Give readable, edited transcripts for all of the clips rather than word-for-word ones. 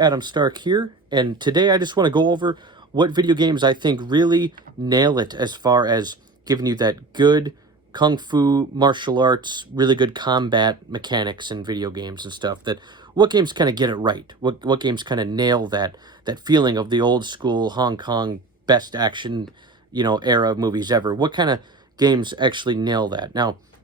Adam Stark here, and today I just want to go over what video games I think really nail it as far as giving you that good kung fu, martial arts, really good combat mechanics in video games and stuff. That what games kind of get it right? What games kind of nail that feeling of the old school Hong Kong best action, era of movies ever? What kind of games actually nail that? Now,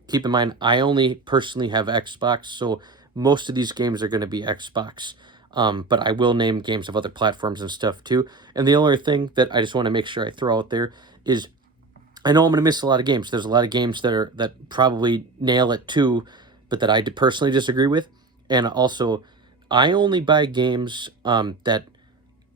keep in mind, I only personally have Xbox, so most of these games are going to be Xbox. But I will name games of other platforms and stuff too. And the only thing that I just want to make sure I throw out there is, I know I'm going to miss a lot of games. There's a lot of games that probably nail it too, but that I personally disagree with. And also, I only buy games that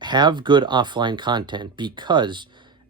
have good offline content, because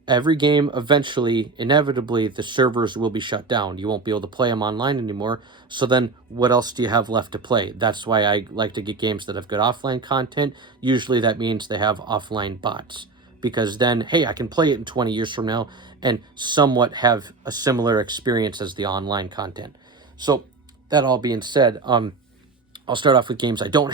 every game eventually, inevitably, the servers will be shut down. You won't be able to play them online anymore. So then what else do you have left to play? That's why I like to get games that have good offline content. Usually that means they have offline bots, because then, hey, I can play it in 20 years from now and somewhat have a similar experience as the online content. So that all being said, I'll start off with games I don't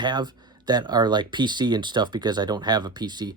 have that are like PC and stuff, because I don't have a PC.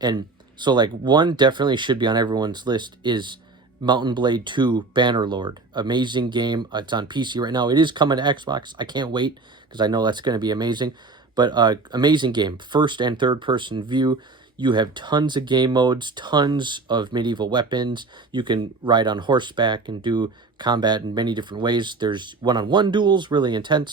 And so, like, one definitely should be on everyone's list is Mount & Blade 2 Bannerlord. Amazing game. It's on PC right now. It is coming to Xbox. I can't wait, because I know that's going to be amazing. But amazing game. First and third person view. You have tons of game modes, tons of medieval weapons. You can ride on horseback and do combat in many different ways. There's one-on-one duels, really intense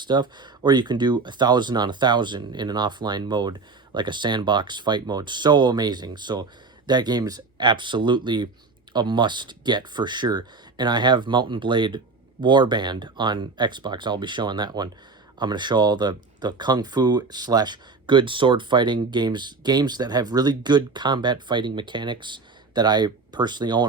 stuff, or you can do 1,000 on 1,000 in an offline mode, like a sandbox fight mode. So amazing. So that game is absolutely a must-get for sure. And I have Mount & Blade Warband on Xbox. I'll be showing that one. I'm going to show all the kung fu / good sword fighting games that have really good combat fighting mechanics that I personally own.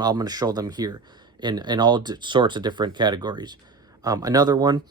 I'm going to show them here in all sorts of different categories. Another one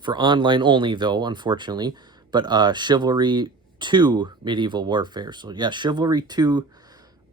for online only, though, unfortunately, but Chivalry 2 Medieval Warfare. So yeah, Chivalry 2,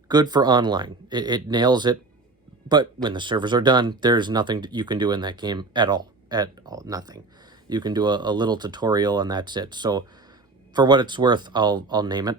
good for online. It nails it, but when the servers are done, there's nothing you can do in that game at all. Nothing. You can do a little tutorial and that's it. So for what it's worth, I'll name it.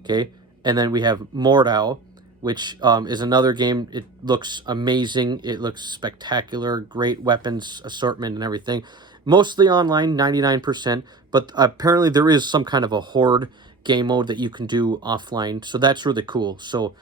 Okay, and then we have Mordhau, which is another game. It looks amazing. It looks spectacular. Great weapons assortment and everything. Mostly online, 99%, but apparently there is some kind of a horde game mode that you can do offline, so that's really cool. So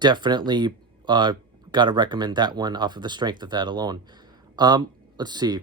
definitely gotta recommend that one off of the strength of that alone. Let's see.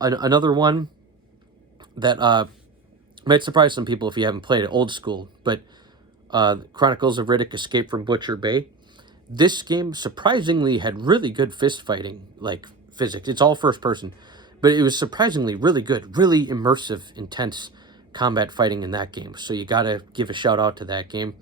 Another one that might surprise some people if you haven't played it, old school, but Chronicles of Riddick: Escape from Butcher Bay. This game surprisingly had really good fist fighting, like physics. It's all first person, but it was surprisingly really good, really immersive, intense combat fighting in that game. So you gotta give a shout out to that game.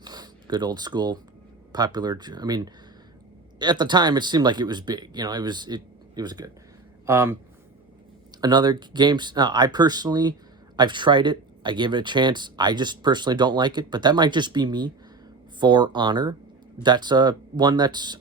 Good old school, popular. I mean, at the time it seemed like it was big. It was good. Another games. Now, I've tried it. I gave it a chance. I just personally don't like it, but that might just be me. For Honor, that's one that's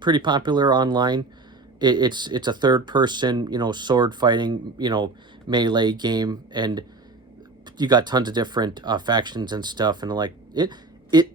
pretty popular online. It's a third person, sword fighting, melee game, and you got tons of different factions and stuff, and like it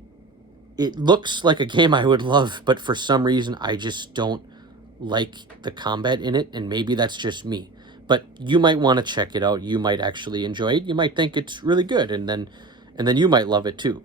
looks like a game I would love, but for some reason I just don't like the combat in it, and maybe that's just me. But you might want to check it out. You might actually enjoy it. You might think it's really good, and then you might love it too,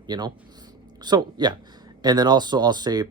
So, yeah. And then also I'll say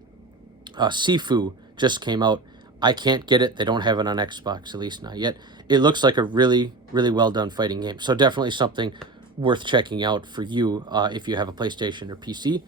Sifu just came out. I can't get it. They don't have it on Xbox, at least not yet. It looks like a really, really well-done fighting game. So definitely something worth checking out for you if you have a PlayStation or PC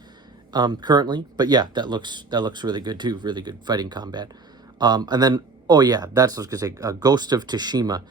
currently. But yeah, that looks really good too. Really good fighting combat. And then, oh yeah, that's what I was going to say. Ghost of Tsushima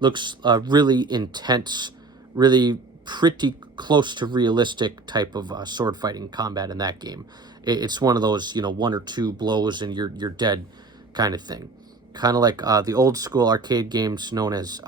looks really intense, really pretty close to realistic type of sword fighting combat in that game. It's one of those, one or two blows and you're dead kind of thing. Kind of like the old school arcade games known as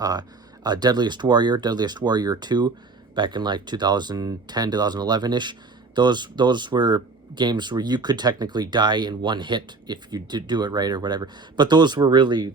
Deadliest Warrior 2, back in like 2010, 2011-ish. Those were games where you could technically die in one hit if you did do it right or whatever. But those were really,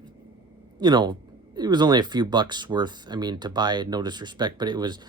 it was only a few bucks worth, to buy, no disrespect, but it was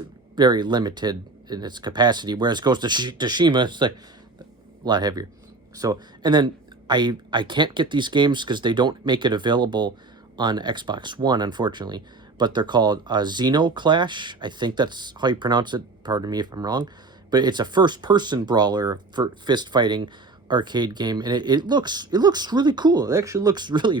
very limited in its capacity, whereas Ghost of Tsushima is like a lot heavier. So, and then I can't get these games because they don't make it available on Xbox One, unfortunately. But they're called Zeno Clash. I think that's how you pronounce it. Pardon me if I'm wrong. But it's a first-person brawler for fist fighting arcade game, and it looks really cool. It actually looks really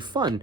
fun,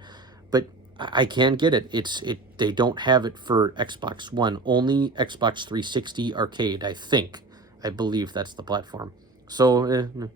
but I can't get it. They don't have it for Xbox One. Only Xbox 360 arcade. I believe that's the platform. So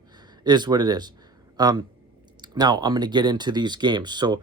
is what it is. Now I'm gonna get into these games. So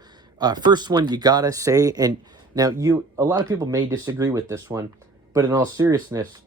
first one you gotta say, and now a lot of people may disagree with this one, but in all seriousness,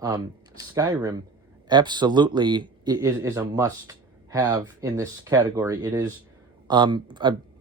Skyrim absolutely is a must-have in this category. It is,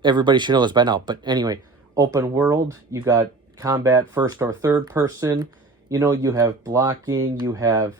everybody should know this by now, but anyway, open world, you got combat first or third person, you have blocking, you have,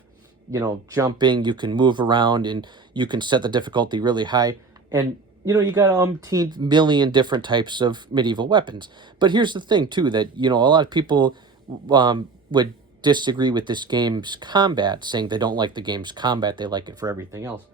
jumping, you can move around, and you can set the difficulty really high, and, you got umpteen million different types of medieval weapons. But here's the thing, too, that, a lot of people would disagree with this game's combat, saying they don't like the game's combat, they like it for everything else.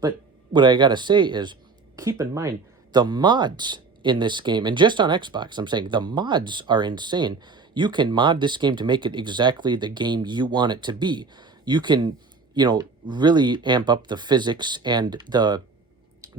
But what I gotta say is, keep in mind, the mods in this game, and just on Xbox, I'm saying the mods are insane. You can mod this game to make it exactly the game you want it to be. You can, really amp up the physics and the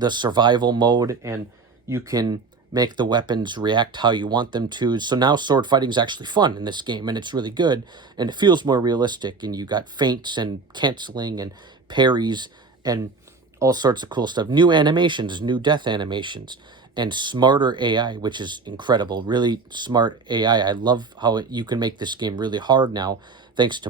survival mode, and you can make the weapons react how you want them to. So now sword fighting is actually fun in this game, and it's really good, and it feels more realistic, and you got feints and canceling and parries and all sorts of cool stuff. New animations, new death animations, and smarter AI, which is incredible. Really smart AI. I love how you can make this game really hard now, thanks to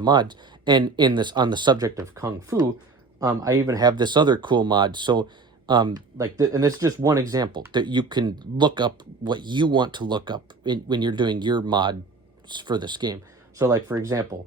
mods. And on the subject of Kung Fu, I even have this other cool mod. So and this is just one example that you can look up what you want to look up when you're doing your mods for this game. So like, for example,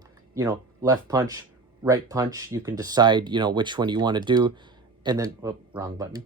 left punch, right punch, you can decide, which one you want to do. And then, wrong button.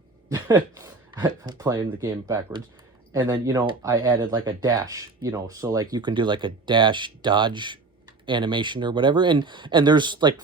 Playing the game backwards. And then, I added like a dash, so like you can do like a dash dodge animation or whatever. And there's like,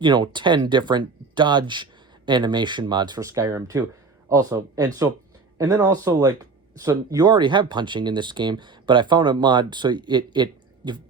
10 different dodge animation mods for Skyrim too. Also, and then also like, so you already have punching in this game, but I found a mod so you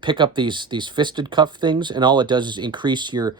pick up these fisted cuff things, and all it does is increase your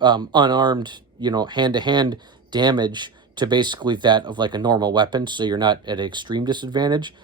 unarmed, hand-to-hand damage to basically that of like a normal weapon, so you're not at an extreme disadvantage.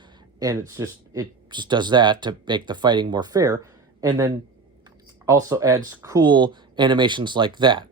And it just does that to make the fighting more fair. And then also adds cool animations like that.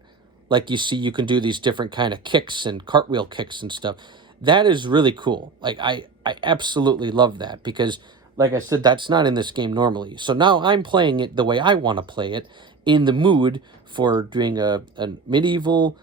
Like you see, you can do these different kind of kicks and cartwheel kicks and stuff. That is really cool. Like, I absolutely love that, because, like I said, that's not in this game normally. So now I'm playing it the way I want to play it, in the mood for doing a medieval,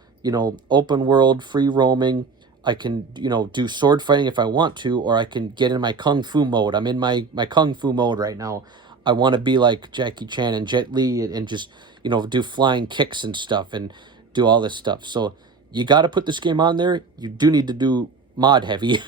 open world, free roaming. I can, do sword fighting if I want to, or I can get in my Kung Fu mode. I'm in my Kung Fu mode right now. I want to be like Jackie Chan and Jet Li and just, do flying kicks and stuff and do all this stuff. So you got to put this game on there. You do need to do mod heavy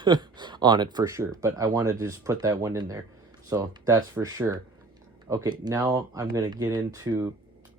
on it for sure, but I wanted to just put that one in there. So that's for sure. Okay, now I'm going to get into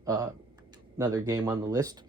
another game on the list.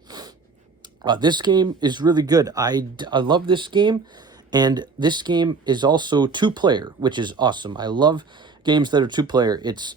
This game is really good. I love this game, and this game is also two-player, which is awesome. I love games that are two-player. It's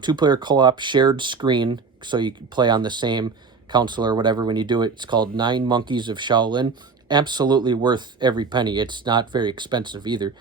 two-player co-op, shared screen, so you can play on the same console or whatever when you do it. It's called 9 Monkeys of Shaolin. Absolutely worth every penny. It's not very expensive either.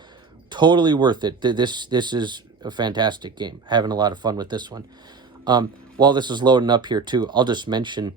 Totally worth it. This is a fantastic game. Having a lot of fun with this one. While this is loading up here too, I'll just mention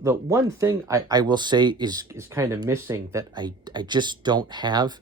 the one thing I will say is kind of missing, that I just don't have,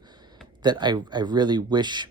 that I really wish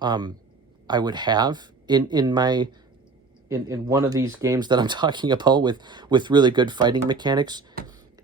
I would have in one of these games that I'm talking about with really good fighting mechanics,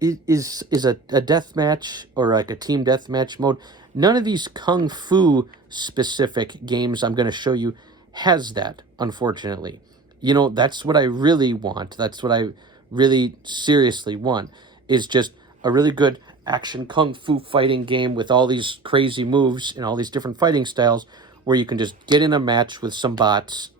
is a deathmatch, or like a team deathmatch mode. None of these Kung Fu specific games I'm going to show you has that, unfortunately. That's what I really want. That's what I really seriously want, is just a really good action Kung Fu fighting game with all these crazy moves and all these different fighting styles, where you can just get in a match with some bots,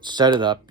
set it up,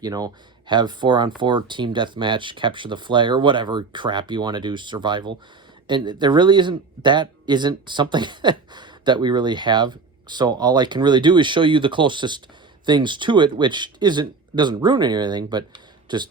have 4-on-4 team deathmatch, capture the flag, or whatever crap you want to do, survival. And there really isn't something that we really have. So all I can really do is show you the closest things to it, which doesn't ruin anything, but just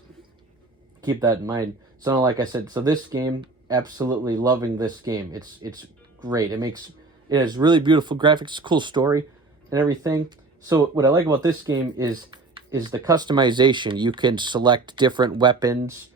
keep that in mind. So like I said, so this game, absolutely loving this game. It's great. It has really beautiful graphics, cool story, and everything. So what I like about this game is the customization. You can select different weapons,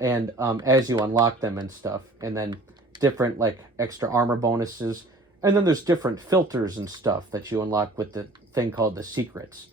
and as you unlock them and stuff, and then different like extra armor bonuses, and then there's different filters and stuff that you unlock with the thing called the secrets.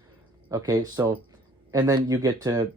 Okay, so and then you get to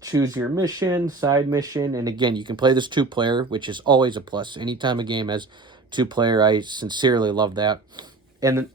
choose your mission, side mission, and again, you can play this 2-player, which is always a plus. Anytime a game has 2-player, I sincerely love that. And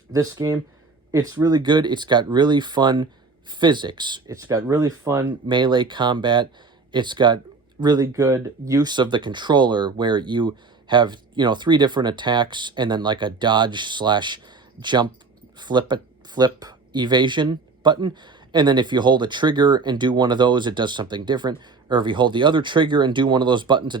this game, it's really good. It's got really fun physics. It's got really fun melee combat. It's got really good use of the controller where you have, 3 different attacks and then like a dodge/jump flip evasion button. And then if you hold a trigger and do one of those, it does something different. Or if you hold the other trigger and do one of those buttons, it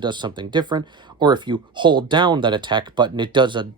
does something different. Or if you hold down that attack button, it does a,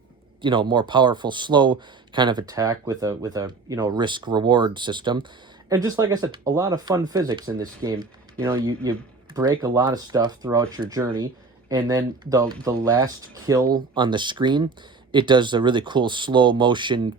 more powerful, slow kind of attack with a risk reward system. And just like I said, a lot of fun physics in this game. You break a lot of stuff throughout your journey, and then the last kill on the screen, it does a really cool slow motion,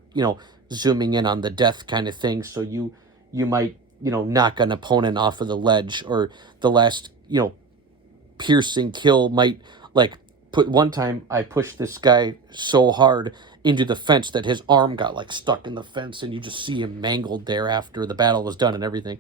zooming in on the death kind of thing. So you might, knock an opponent off of the ledge, or the last, piercing kill might, like, one time I pushed this guy so hard into the fence that his arm got, like, stuck in the fence, and you just see him mangled there after the battle was done and everything.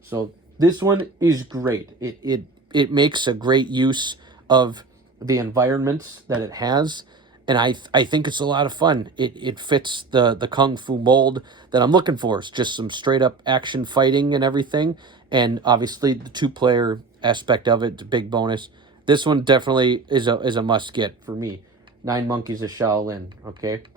So this one is great. It makes a great use of the environments that it has, and I think it's a lot of fun. It fits the Kung Fu mold that I'm looking for. It's just some straight-up action fighting and everything, and obviously the 2-player aspect of it, the big bonus. This one definitely is a must-get for me. 9 Monkeys of Shaolin, okay?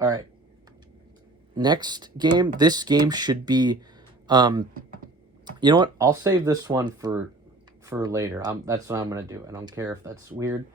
All right. Next game. This game should be... you know what? I'll save this one for later. That's what I'm going to do. I don't care if that's weird.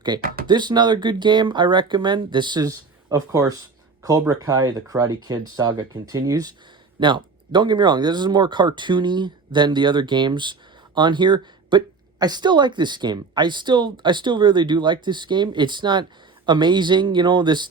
Okay, this is another good game I recommend. This is, of course, Cobra Kai, the Karate Kid Saga continues. Now, don't get me wrong, this is more cartoony than the other games on here, but I still like this game. I still really do like this game. It's not amazing, this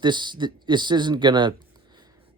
isn't gonna...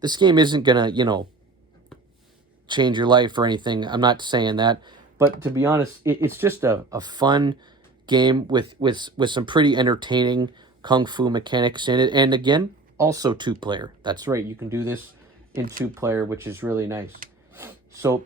This game isn't gonna, change your life or anything. I'm not saying that. But to be honest, it's just a fun game with some pretty entertaining kung fu mechanics in it. And again, also 2-player. That's right, you can do this in 2-player, which is really nice. So,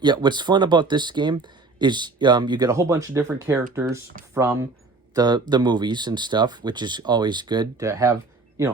yeah, what's fun about this game is you get a whole bunch of different characters from the movies and stuff, which is always good to have,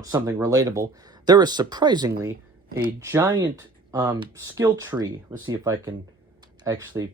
something relatable. There is surprisingly a giant skill tree. Let's see if I can actually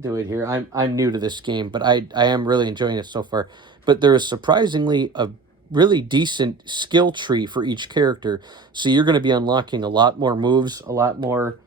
do it here. I'm new to this game, but I am really enjoying it so far. But there is surprisingly a really decent skill tree for each character. So you're going to be unlocking a lot more moves, a lot more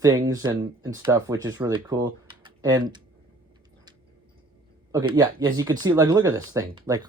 things and stuff, which is really cool. And okay, yeah, as you can see, like, look at this thing. Like,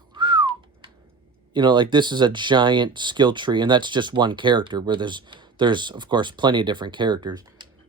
like this is a giant skill tree, and that's just one character, where there's of course plenty of different characters.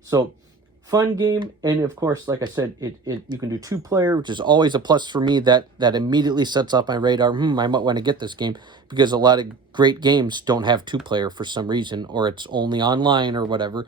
So fun game, and of course, like I said, you can do 2-player, which is always a plus for me. That immediately sets off my radar. I might want to get this game, because a lot of great games don't have 2-player for some reason, or it's only online or whatever.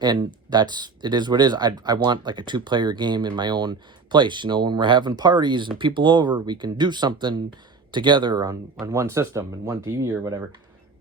And it is what it is. I want like a 2-player game in my own place. When we're having parties and people over, we can do something together on one system and one TV or whatever.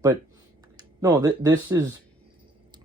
But no, this is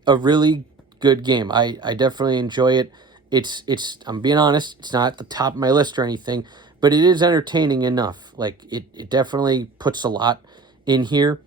a really good game. I definitely enjoy it. It's I'm being honest, it's not at the top of my list or anything, but it is entertaining enough. Like it definitely puts a lot in here.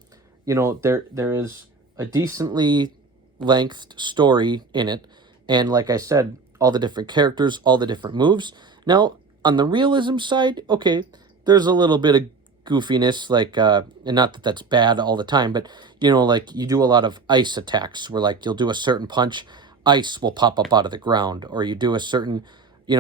There is a decently lengthed story in it, and like I said, all the different characters, all the different moves. Now, on the realism side, okay, there's a little bit of goofiness, like and not that that's bad all the time, but like you do a lot of ice attacks where like you'll do a certain punch ice will pop up out of the ground, or you do a certain,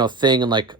thing, and like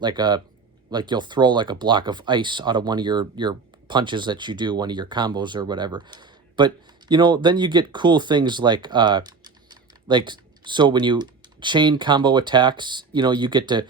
you'll throw like a block of ice out of one of your punches that you do, one of your combos or whatever. But then you get cool things like so when you chain combo attacks, you get to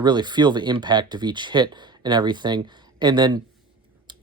really feel the impact of each hit and everything. And then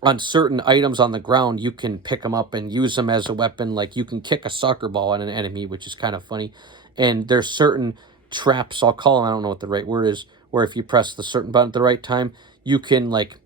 on certain items on the ground, you can pick them up and use them as a weapon. Like you can kick a soccer ball at an enemy, which is kind of funny. And there's certain traps, I'll call them, I don't know what the right word is, where if you press the certain button at the right time, you can like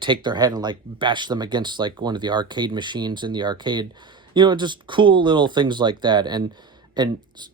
take their head and like bash them against like one of the arcade machines in the arcade. Just cool little things like that. And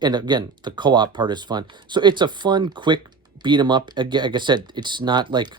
again, the co-op part is fun. So it's a fun, quick beat 'em up. Again, like I said, it's not like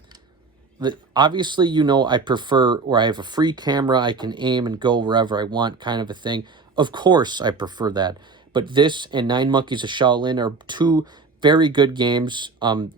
obviously, I prefer where I have a free camera, I can aim and go wherever I want, kind of a thing. Of course, I prefer that. But this and Nine Monkeys of Shaolin are two very good games. Nine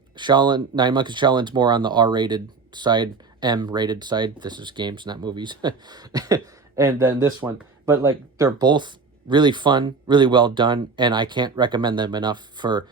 Monkeys of Shaolin's more on the R-rated side, M-rated side. This is games, not movies. And then this one, but like they're both really fun, really well done, and I can't recommend them enough for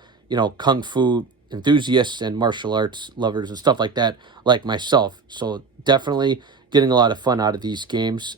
kung fu enthusiasts and martial arts lovers and stuff like that, like myself. So definitely getting a lot of fun out of these games.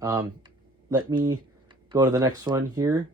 Let me go to the next one here.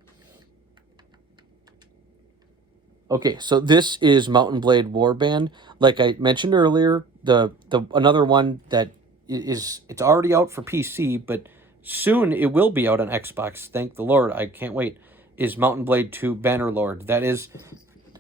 Okay, so this is Mountain Blade Warband. Like I mentioned earlier, the another one that it's already out for PC, but soon it will be out on Xbox. Thank the Lord, I can't wait. Is Mountain Blade 2 Bannerlord. That is,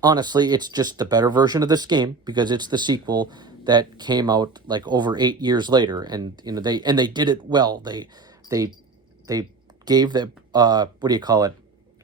honestly, it's just the better version of this game because it's the sequel that came out like over 8 years later, and they did it well. They gave the what do you call it,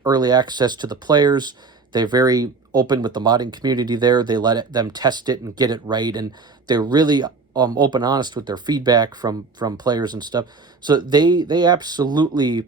early access to the players. They're very open with the modding community there. They let them test it and get it right, and they're really open, honest with their feedback from players and stuff. So they absolutely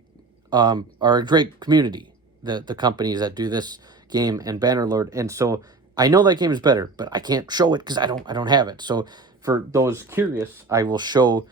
are a great community. The companies that do this game and Bannerlord, and so I know that game is better, but I can't show it because I don't have it. So for those curious, I will show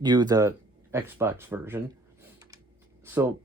you the Xbox version. So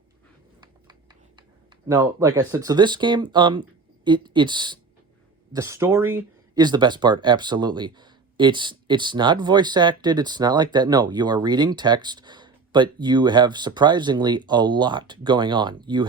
now, like I said, so this game, it's the story is the best part. Absolutely, it's not voice acted. It's not like that. No, you are reading text, but you have surprisingly a lot going on. You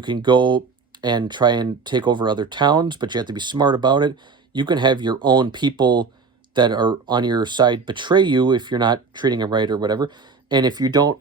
can go and try and take over other towns, but you have to be smart about it. You can have your own people that are on your side betray you if you're not treating them right or whatever. And if you don't,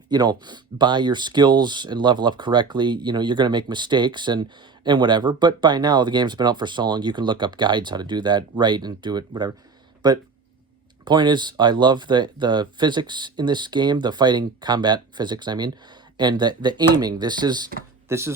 buy your skills and level up correctly, you're going to make mistakes and whatever. But by now, the game's been out for so long, you can look up guides how to do that right and do it, whatever. But point is, I love the physics in this game, the fighting combat physics, I mean, and the aiming. This is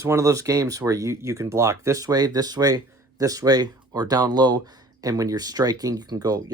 one of those games where you can block this way, this way, this way, or down low, and when you're striking, you can go,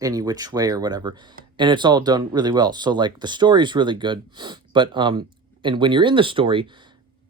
any which way or whatever. And it's all done really well. So, like, the story is really good, but, and when you're in the story,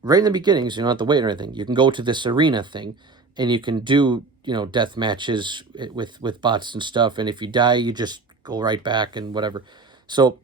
right in the beginning, so you don't have to wait or anything, you can go to this arena thing, and you can do, death matches with bots and stuff, and if you die, you just go right back and whatever. So,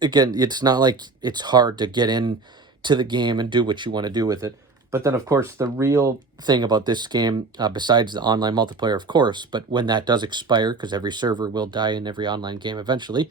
again, it's not like it's hard to get in to the game and do what you want to do with it. But then, of course, the real thing about this game, besides the online multiplayer, of course, but when that does expire, because every server will die in every online game eventually,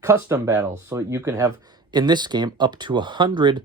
custom battles. So you can have, in this game, up to 100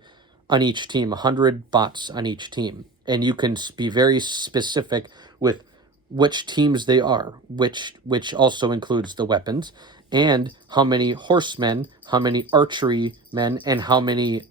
on each team, 100 bots on each team. And you can be very specific with which teams they are, which also includes the weapons, and how many horsemen, how many archery men, and how many,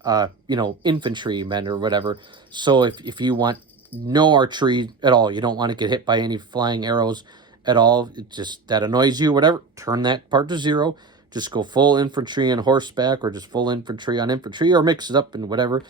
infantry men or whatever. So if you want no archery at all, you don't want to get hit by any flying arrows at all, it just, that annoys you, whatever, turn that part to 0. Just go full infantry and horseback, or just full infantry on infantry, or mix it up and whatever.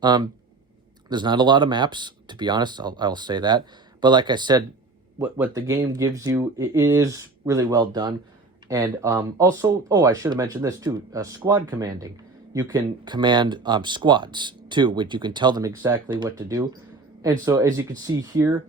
There's not a lot of maps, to be honest, I'll say that. But like I said, what the game gives you, it is really well done. And also, I should have mentioned this too, squad commanding. You can command squads too, which you can tell them exactly what to do. And so as you can see here,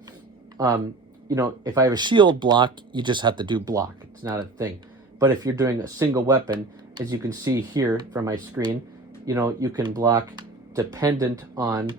if I have a shield block, you just have to do block. It's not a thing. But if you're doing a single weapon, as you can see here from my screen, you can block dependent on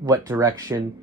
what direction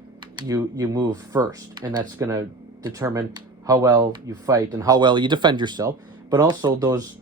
you move first, and that's going to determine how well you fight and how well you defend yourself. But also those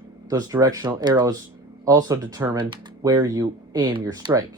directional arrows also determine where you aim your strike.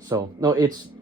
So no,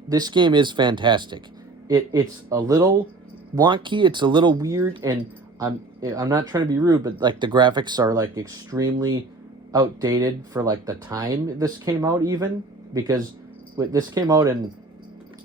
this game is fantastic. It's a little wonky, it's a little weird, and I'm not trying to be rude, but like the graphics are like extremely outdated for like the time this came out, even because this came out in,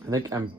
I think I'm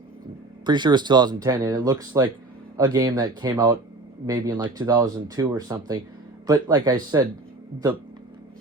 pretty sure it was 2010, and it looks like a game that came out maybe in like 2002 or something. But like I said, the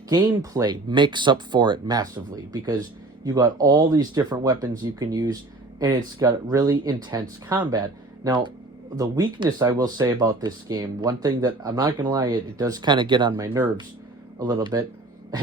gameplay makes up for it massively because you got all these different weapons you can use, and it's got really intense combat. Now, the weakness I will say about this game, one thing that I'm not going to lie, it does kind of get on my nerves a little bit.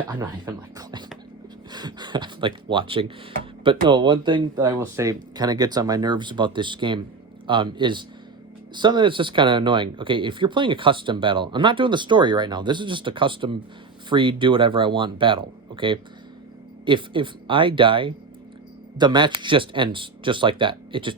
I'm not even like playing. I'm like watching. But no, one thing that I will say kind of gets on my nerves about this game is something that's just kind of annoying. Okay, if you're playing a custom battle, I'm not doing the story right now. This is just a custom, free, do whatever I want battle. Okay, if I die, the match just ends just like that. It just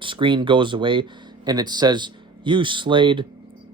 screen goes away, and it says you slayed,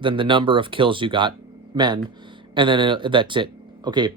then the number of kills you got, men, and then that's it. Okay,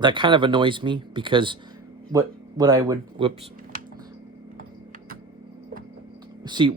that kind of annoys me because what I would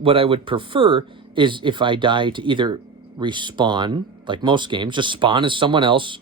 what I would prefer is if I die to either respawn, like most games, just spawn as someone else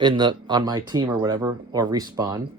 on my team or whatever, or respawn.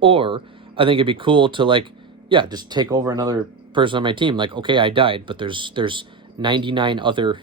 Or I think it'd be cool to like, yeah, just take over another person on my team. Like, okay, I died, but there's 99 other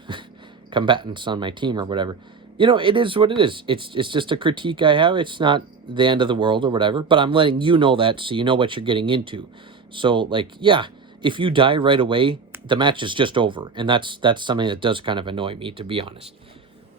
combatants on my team or whatever. You know, it is what it is. It's just a critique I have. It's not the end of the world or whatever, but I'm letting you know that so you know what you're getting into. So like, yeah, if you die right away, the match is just over, and that's something that does kind of annoy me, to be honest.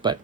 But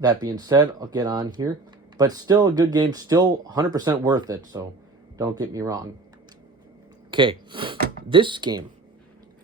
that being said, I'll get on here. But still a good game, still 100% worth it, so don't get me wrong. Okay, this game,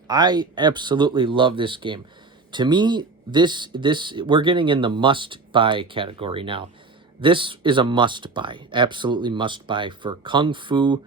I absolutely love this game. To me, this we're getting in the must-buy category now. This is a must-buy, absolutely must-buy for Kung Fu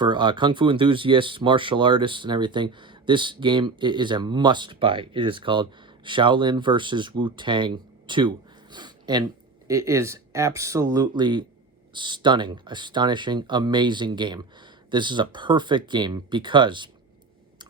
enthusiasts, martial artists, and everything. This game is a must-buy. It is called Shaolin vs. Wu-Tang 2. And it is absolutely stunning, astonishing, amazing game. This is a perfect game because,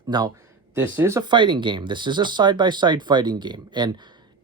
now, this is a fighting game. This is a side-by-side fighting game. And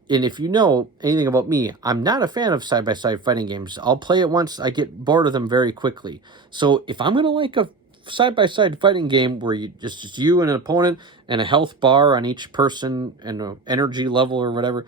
if you know anything about me, I'm not a fan of side-by-side fighting games. I'll play it once, I get bored of them very quickly. So if I'm going to like a side-by-side fighting game where just you and an opponent and a health bar on each person and an energy level or whatever,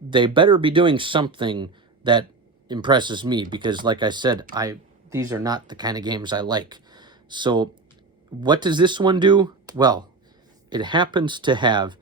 they better be doing something that impresses me because, like I said, these are not the kind of games I like. So what does this one do? Well, it happens to have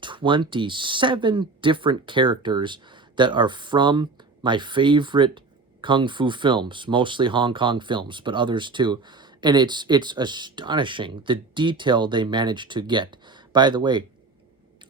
27 different characters that are from my favorite Kung Fu films, mostly Hong Kong films, but others too. And it's astonishing, the detail they managed to get. By the way,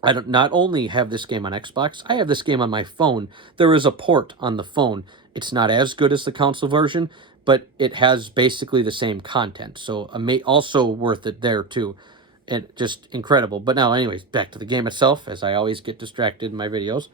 I don't not only have this game on Xbox, I have this game on my phone. There is a port on the phone. It's not as good as the console version, but it has basically the same content. So also worth it there too. And just incredible. But now, anyways, back to the game itself, as I always get distracted in my videos.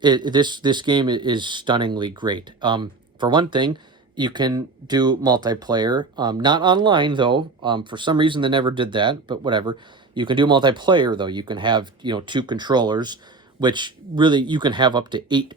This game is stunningly great. For one thing, you can do multiplayer. Not online, though. For some reason, they never did that, but whatever. You can do multiplayer, though. You can have, 2 controllers, which really you can have up to 8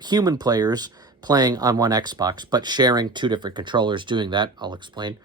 human players playing on one Xbox, but sharing 2 different controllers doing that. I'll explain.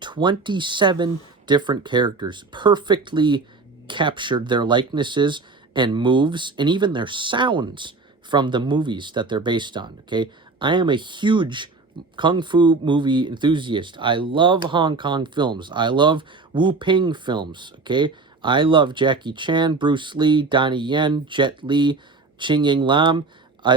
27 different characters perfectly captured their likenesses and moves and even their sounds from the movies that they're based on. Okay, I am a huge Kung Fu movie enthusiast. I love Hong Kong films. I love Wu Ping films. Okay, I love Jackie Chan, Bruce Lee, Donnie Yen, Jet Li, Ching Ying Lam. I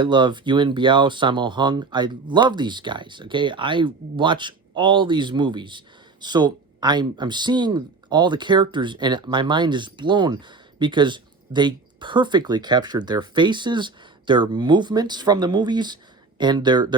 love Yuen Biao, Sammo Hung. I love these guys. Okay, I watch all these movies. So I'm seeing all the characters, and my mind is blown because they perfectly captured their faces, their movements from the movies, and their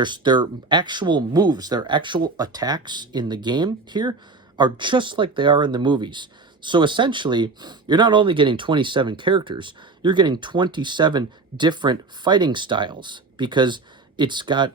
actual moves, their actual attacks in the game here are just like they are in the movies. So essentially, you're not only getting 27 characters, you're getting 27 different fighting styles, because it's got...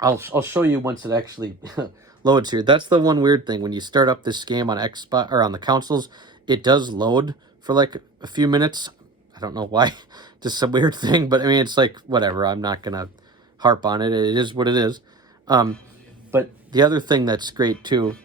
I'll show you once it actually loads here. That's the one weird thing. When you start up this game on Xbox or on the consoles, it does load for like a few minutes. I don't know why. Just some weird thing, but I mean, it's like, whatever. I'm not going to harp on it. It is what it is. But the other thing that's great too,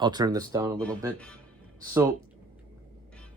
I'll turn this down a little bit. So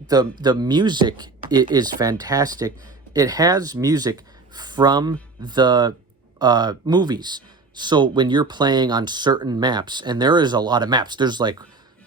the music is fantastic. It has music from the movies. So when you're playing on certain maps, and there is a lot of maps, there's like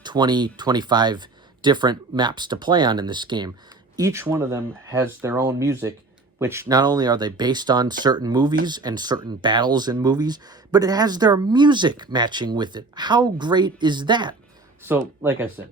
20, 25 different maps to play on in this game. Each one of them has their own music, which not only are they based on certain movies and certain battles in movies, but it has their music matching with it. How great is that? So, like I said,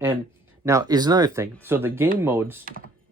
and now is another thing. So the game modes,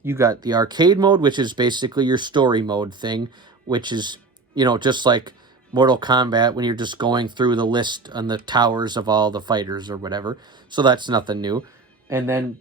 you got the arcade mode, which is basically your story mode thing, which is, you know, just like Mortal Kombat when you're just going through the list on the towers of all the fighters or whatever. So that's nothing new. And then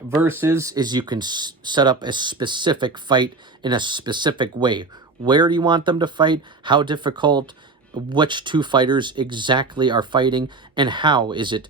versus is you can set up a specific fight in a specific way. Where do you want them to fight? How difficult? Which two fighters exactly are fighting? And how? Is it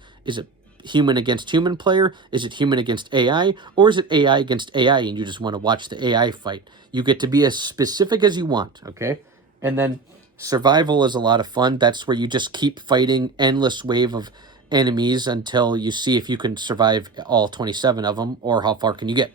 human against human player? Is it human against AI? Or is it AI against AI and you just want to watch the AI fight? You get to be as specific as you want, okay? And then survival is a lot of fun. That's where you just keep fighting endless wave of enemies until you see if you can survive all 27 of them, or how far can you get,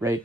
right?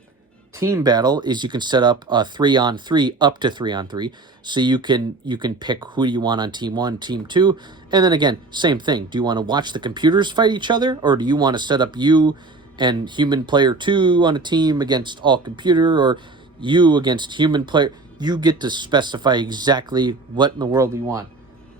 Team battle is you can set up a 3-on-3 up to 3-on-3, so you can pick who you want on team 1, team 2, and then again, same thing. Do you want to watch the computers fight each other, or do you want to set up you and human player 2 on a team against all computer, or you against human player? You get to specify exactly what in the world you want.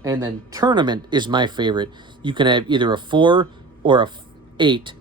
And then tournament is my favorite. You can have either a 4 or a 8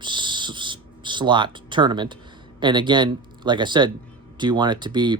slot tournament. And again, like I said, do you want it to be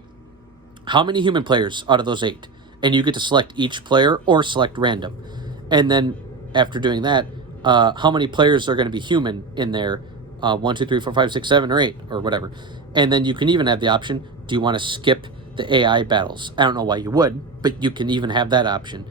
how many human players out of those 8? And you get to select each player or select random. And then after doing that, how many players are going to be human in there? 1, 2, 3, 4, 5, 6, 7, or 8, or whatever. And then you can even have the option, do you want to skip the AI battles? I don't know why you would, but you can even have that option.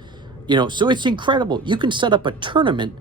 You know, so it's incredible. You can set up a tournament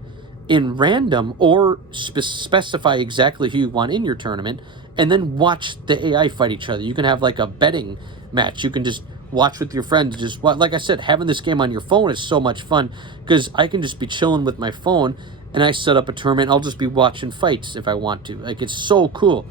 in random or specify exactly who you want in your tournament and then watch the AI fight each other. You can have like a betting match. You can just watch with your friends. Just like I said, having this game on your phone is so much fun because I can just be chilling with my phone and I set up a tournament. I'll just be watching fights if I want to. Like, it's so cool.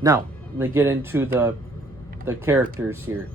Now, let me get into the characters here.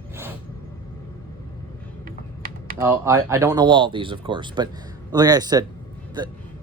I don't know all these, of course, but like I said,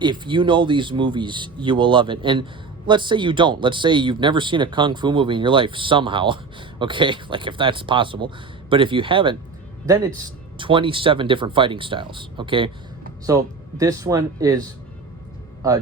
if you know these movies, you will love it. And let's say you don't. Let's say you've never seen a Kung Fu movie in your life somehow, okay? Like, if that's possible. But if you haven't, then it's 27 different fighting styles, okay? So this one is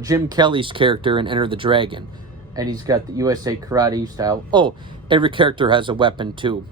Jim Kelly's character in Enter the Dragon. And he's got the USA Karate style. Oh, every character has a weapon, too.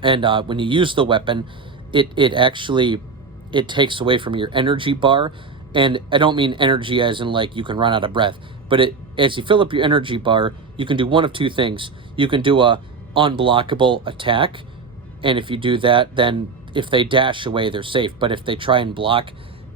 And when you use the weapon, it actually takes away from your energy bar. And I don't mean energy as in, like, you can run out of breath. But as you fill up your energy bar, you can do one of two things. You can do a unblockable attack. And if you do that, then if they dash away, they're safe. But if they try and block,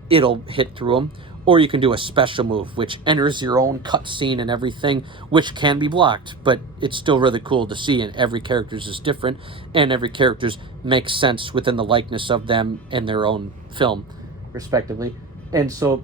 it'll hit through them. Or you can do a special move, which enters your own cutscene and everything, which can be blocked, but it's still really cool to see, and every character's is different, and every character's makes sense within the likeness of them and their own film, respectively. And so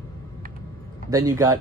then you got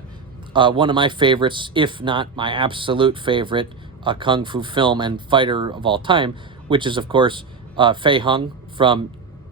one of my favorites, if not my absolute favorite, Kung Fu film and fighter of all time, which is, of course, Fei Hung from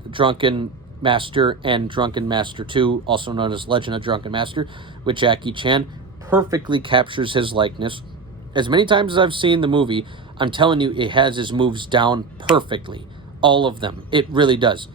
Drunken Master and Drunken Master 2, also known as Legend of Drunken Master, with Jackie Chan, perfectly captures his likeness. As many times as I've seen the movie, I'm telling you, it has his moves down perfectly. All of them. It really does.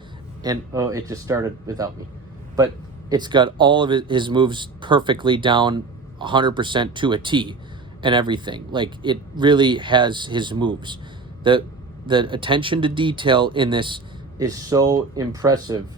And, oh, it just started without me. But it's got all of his moves perfectly down 100% to a T and everything. Like, it really has his moves. The attention to detail in this is so impressive,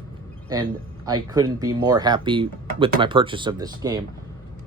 and I couldn't be more happy with my purchase of this game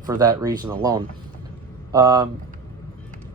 for that reason alone.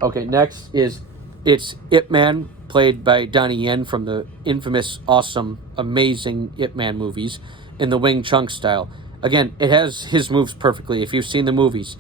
Okay, next is it's Ip Man, played by Donnie Yen from the infamous, awesome, amazing Ip Man movies in the Wing Chun style. Again, it has his moves perfectly. If you've seen the movies,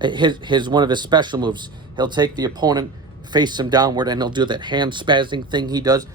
his one of his special moves, he'll take the opponent, face him downward, and he'll do that hand spazzing thing he does.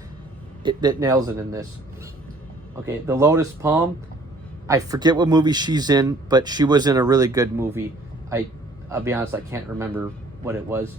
It nails it in this. Okay, the Lotus Palm, I forget what movie she's in, but she was in a really good movie. I'll be honest, I can't remember what it was.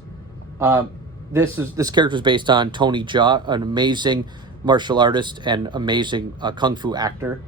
This character is based on Tony Jaa, an amazing martial artist and amazing kung fu actor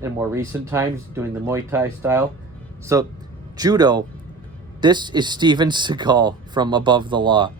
in more recent times, doing the Muay Thai style. So, Judo, this is Steven Seagal from Above the Law.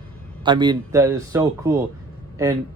I mean, that is so cool. And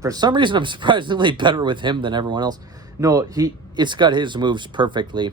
for some reason, I'm surprisingly better with him than everyone else. No, it's got his moves perfectly.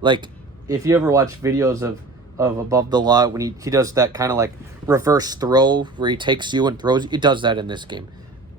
Like, if you ever watch videos of Above the Law, when he does that kind of like reverse throw where he takes you and throws you, it does that in this game.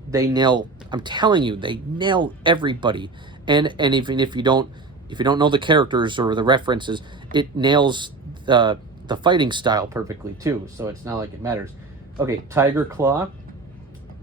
They nail, I'm telling you, they nail everybody. And even if you don't know the characters or the references, it nails the fighting style perfectly too. So it's not like it matters. Okay, Tiger Claw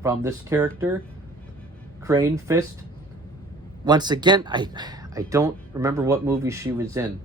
from this character. Crane Fist. Once again, I don't remember what movie she was in,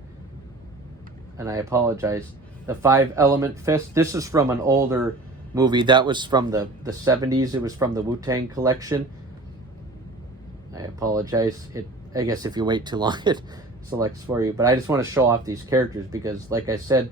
and I apologize. The Five Element Fist. This is from an older movie. That was from the 70s. It was from the Wu-Tang collection. I apologize. I guess if you wait too long, it selects for you. But I just want to show off these characters because, like I said,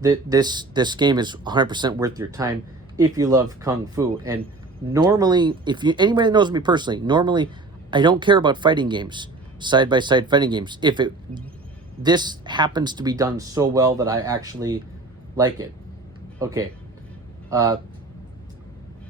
this game is 100% worth your time if you love Kung Fu. And normally, anybody that knows me personally, normally I don't care about fighting games, side-by-side fighting games. This happens to be done so well that I actually like it. Okay.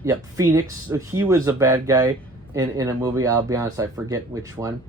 Yep, Phoenix. He was a bad guy in a movie. I'll be honest, I forget which one.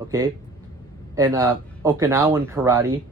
Okay. And Okinawan Karate.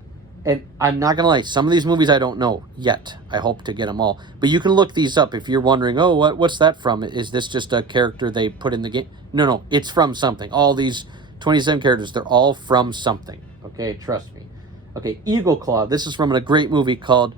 And I'm not going to lie, some of these movies I don't know yet. I hope to get them all. But you can look these up if you're wondering, oh, what's that from? Is this just a character they put in the game? No, it's from something. All these 27 characters, they're all from something. Okay, trust me. Okay, Eagle Claw. This is from a great movie called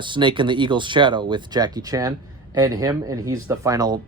Snake and the Eagle's Shadow with Jackie Chan and he's the final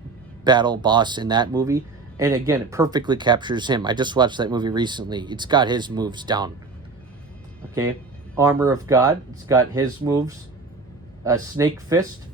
battle boss in that movie. And again, it perfectly captures him. I just watched that movie recently. It's got his moves down. Okay, Armor of God. It's got his moves. Snake Fist.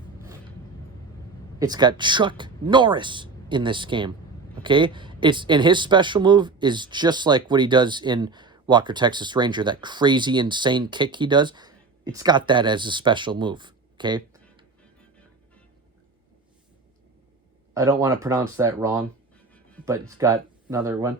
It's got Chuck Norris in this game. Okay, his special move is just like what he does in Walker, Texas Ranger. That crazy, insane kick he does. It's got that as a special move. Okay. I don't want to pronounce that wrong, but it's got another one.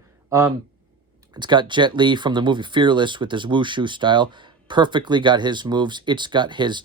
It's got Jet Li from the movie Fearless with his wushu style. Perfectly got his moves. It's got his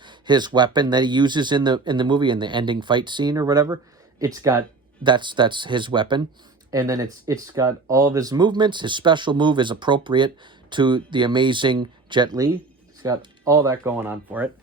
weapon that he uses in the movie in the ending fight scene or whatever. It's got that's his weapon, and then it's got all of his movements. His special move is appropriate to the amazing Jet Li. It's got all that going on for it.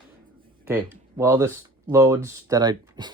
Okay, while this loads,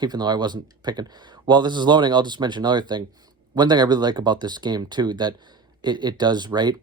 even though I wasn't picking, while this is loading, I'll just mention another thing. One thing I really like about this game too that it does right,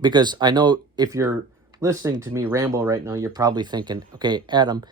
because I know if you're listening to me ramble right now, you're probably thinking, okay, Adam,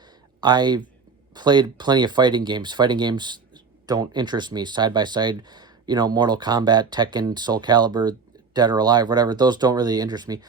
I've played plenty of fighting games. Fighting games don't interest me. Side by side, Mortal Kombat, Tekken, Soul Calibur, Dead or Alive, whatever, those don't really interest me.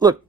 Look,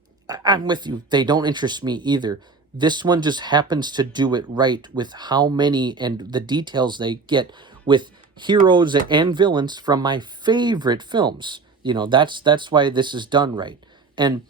I'm with you. They don't interest me either. This one just happens to do it right with how many and the details they get with heroes and villains from my favorite films. That's why this is done right. And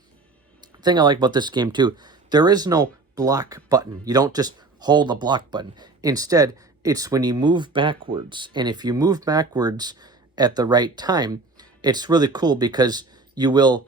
the thing I like about this game too, there is no block button. You don't just hold the block button. Instead, it's when you move backwards. And if you move backwards at the right time, it's really cool because you will,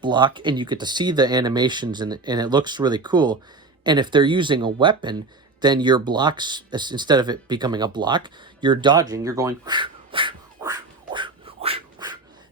block and you get to see the animations and it looks really cool. And if they're using a weapon, then your blocks, instead of it becoming a block, you're dodging, you're going.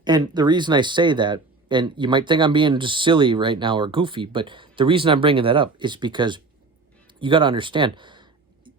And the reason I say that, and you might think I'm being just silly right now or goofy, but the reason I'm bringing that up is because you got to understand,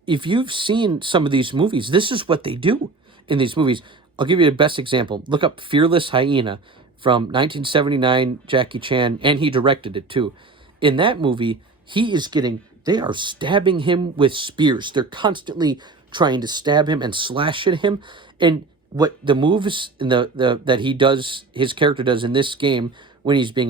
if you've seen some of these movies, this is what they do in these movies. I'll give you the best example. Look up Fearless Hyena from 1979, Jackie Chan, and he directed it too. In that movie, they are stabbing him with spears. They're constantly trying to stab him and slash at him. And what the moves in that he does, his character does in this game when he's being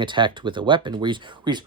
attacked with a weapon, where he's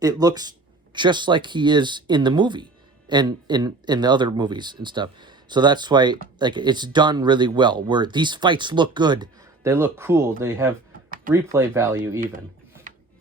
it looks just like he is in the movie and in the other movies and stuff. So that's why, like, it's done really well, where these fights look good. They look cool. They have replay value even.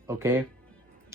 Okay?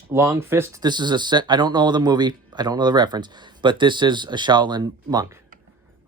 Long Fist, this is I don't know the movie. I don't know the reference. But this is a Shaolin monk.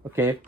Okay?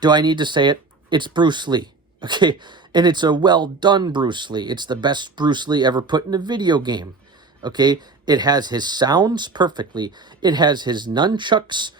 Do I need to say it? It's Bruce Lee. Okay? And it's a well-done Bruce Lee. It's the best Bruce Lee ever put in a video game. Okay? It has his sounds perfectly. It has his nunchucks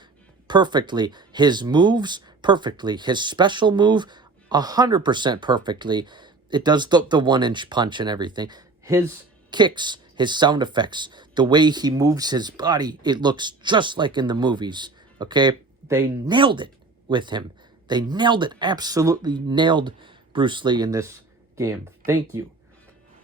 perfectly. His moves perfectly. His special move 100% perfectly. It does the 1-inch punch and everything. His kicks, his sound effects, the way he moves his body, it looks just like in the movies. Okay? They nailed it with him. They nailed it. Absolutely nailed Bruce Lee in this game. Thank you.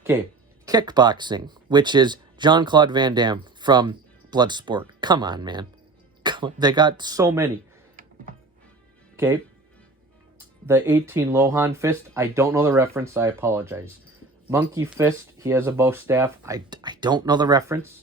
Okay. Kickboxing, which is Jean-Claude Van Damme from Bloodsport. Come on, man. Come on. They got so many. Okay. The 18 Lohan Fist. I don't know the reference. I apologize. Monkey Fist. He has a bow staff. I don't know the reference.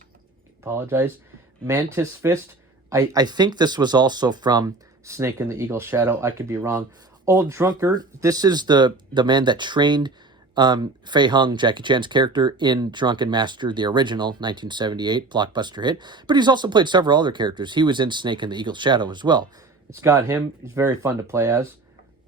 Apologize. Mantis Fist. I think this was also from Snake and the Eagle Shadow. I could be wrong. Old Drunkard. This is the man that trained Fei Hung, Jackie Chan's character, in Drunken Master, the original 1978 blockbuster hit. But he's also played several other characters. He was in Snake and the Eagle Shadow as well. It's got him. He's very fun to play as.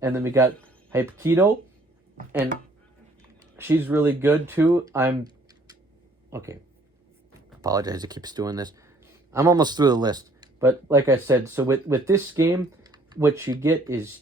And then we got Hapkido, and she's really good too. Okay. Apologize, it keeps doing this. I'm almost through the list. But like I said, so with this game, what you get is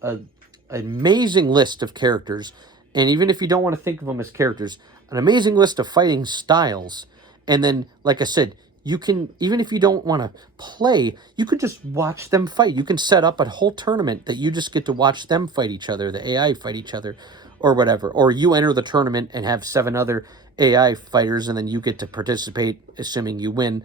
an amazing list of characters. And even if you don't want to think of them as characters, an amazing list of fighting styles. And then, like I said, you can, even if you don't want to play, you could just watch them fight. You can set up a whole tournament that you just get to watch them fight each other, the AI fight each other, or whatever. Or you enter the tournament and have 7 other AI fighters, and then you get to participate, assuming you win,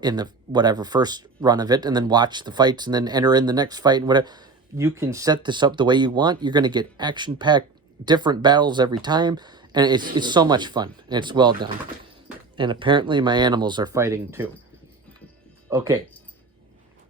in the whatever first run of it, and then watch the fights, and then enter in the next fight, and whatever. You can set this up the way you want. You're going to get action-packed, different battles every time, and it's so much fun. It's well done. And apparently my animals are fighting too. Okay.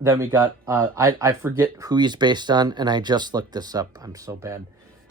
Then we got, I forget who he's based on, and I just looked this up. I'm so bad.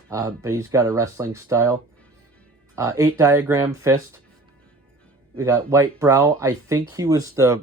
But he's got a wrestling style. 8 Diagram Fist. We got White Brow. I think he was I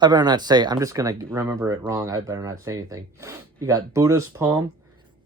better not say. I'm just going to remember it wrong. I better not say anything. You got Buddha's Palm.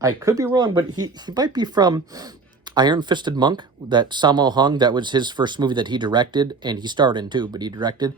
I could be wrong, but he might be from Iron Fisted Monk, that Sammo Hung. That was his first movie that he directed, and he starred in too, but he directed.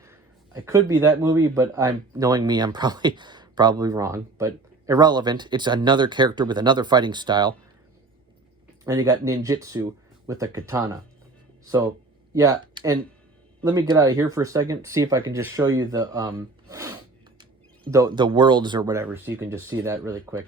I could be that movie, but knowing me, I'm probably wrong. But irrelevant. It's another character with another fighting style. And you got Ninjutsu with a katana. So, yeah, and let me get out of here for a second, see if I can just show you the worlds or whatever, so you can just see that really quick.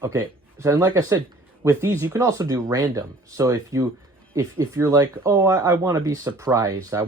Okay, so and like I said, with these you can also do random. So if you're like, oh, I want to be surprised, I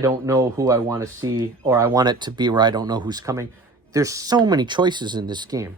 don't know who I want to see, or I want it to be where I don't know who's coming. There's so many choices in this game.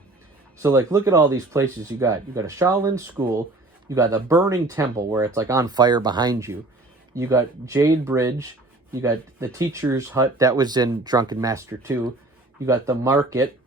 So like, look at all these places you got. You got a Shaolin school. You got the Burning Temple where it's like on fire behind you. You got Jade Bridge. You got the Teacher's Hut. That was in Drunken Master 2. You got the market.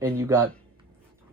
And you got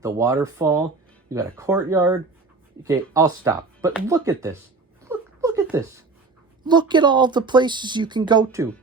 the waterfall. You got a courtyard. Okay, I'll stop. But look at this. Look at this. Look at all the places you can go to.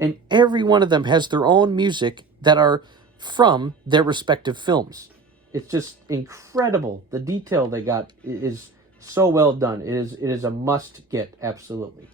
And every one of them has their own music that are from their respective films. It's just incredible. The detail they got is so well done. It is a must get, absolutely.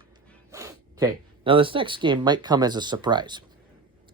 Okay, now this next game might come as a surprise.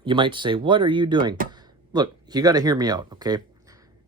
You might say, what are you doing? Look, you got to hear me out, okay?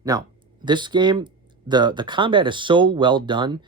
Now, this game, the combat is so well done.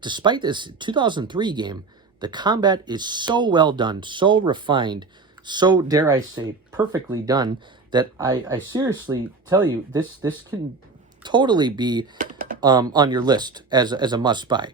Despite this 2003 game, the combat is so well done, so refined, so, dare I say, perfectly done, that I seriously tell you, this can totally be on your list as a must buy.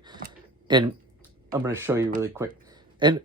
And I'm going to show you really quick. And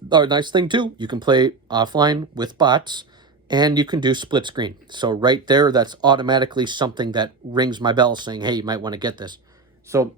the nice thing too, you can play offline with bots, and you can do split screen. So right there, that's automatically something that rings my bell saying, hey, you might want to get this. So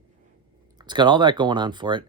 it's got all that going on for it.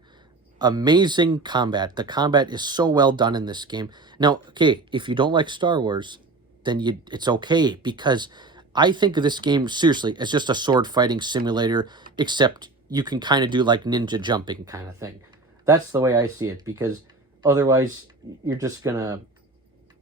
Amazing combat. The combat is so well done in this game. Now, okay, if you don't like Star Wars, then it's okay, because I think of this game seriously as just a sword fighting simulator, except you can kind of do like ninja jumping kind of thing. That's the way I see it, because otherwise you're just gonna...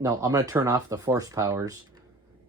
No, I'm gonna turn off the force powers,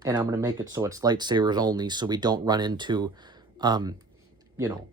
and I'm gonna make it so it's lightsabers only, so we don't run into, you know,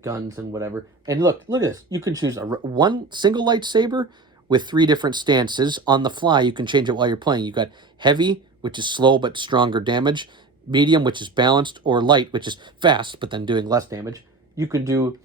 guns and whatever. And look at this. You can choose one single lightsaber with 3 different stances. On the fly, you can change it while you're playing. You got heavy, which is slow but stronger damage, medium, which is balanced, or light, which is fast but then doing less damage. You can do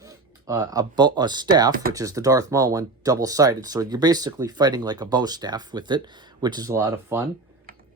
a staff, which is the Darth Maul one, double-sided. So you're basically fighting like a bow staff with it, which is a lot of fun.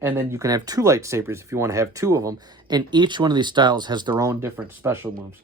And then you can have 2 lightsabers if you want to have 2 of them. And each one of these styles has their own different special moves.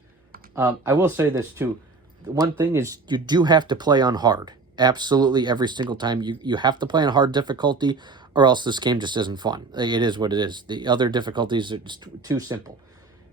I will say this too. One thing is you do have to play on hard. Absolutely every single time. You have to play on hard difficulty, or else this game just isn't fun. It is what it is. The other difficulties are just too simple.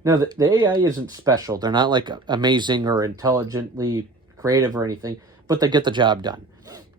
Now, the AI isn't special. They're not like amazing or intelligently creative or anything, but they get the job done.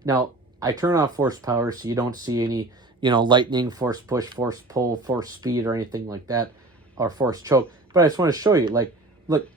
Now, I turn off force power so you don't see any, lightning, force push, force pull, force speed, or anything like that, or force choke. But I just want to show you, like, look,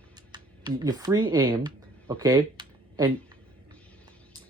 you free aim, okay? And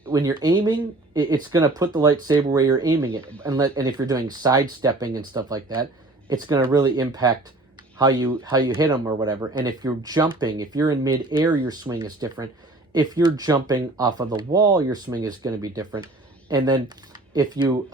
when you're aiming, it's going to put the lightsaber where you're aiming it. And if you're doing sidestepping and stuff like that, it's going to really impact how you hit them or whatever. And if you're jumping, if you're in mid-air, your swing is different. If you're jumping off of the wall, your swing is going to be different. And then if you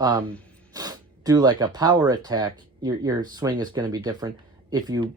do like a power attack, your swing is going to be different. If you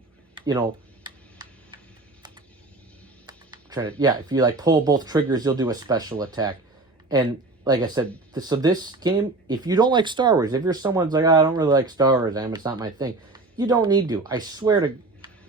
if you like pull both triggers, you'll do a special attack. And like I said, so this game, if you don't like Star Wars, if you're someone's like, I don't really like Star Wars, it's not my thing, you don't need to. I swear to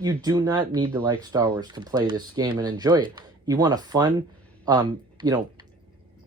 you, do not need to like Star Wars to play this game and enjoy it. You want a fun,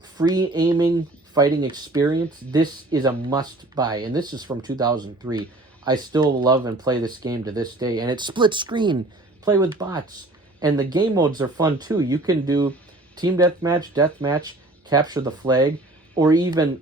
free aiming fighting experience, this is a must buy. And this is from 2003. I still love and play this game to this day. And it's split screen, play with bots. And the game modes are fun too. You can do team deathmatch, capture the flag, or even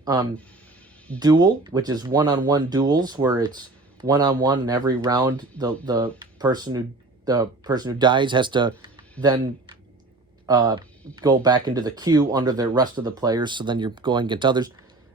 duel, which is one-on-one duels, where it's one-on-one, and every round the person who dies has to then go back into the queue under the rest of the players. So then you're going against others,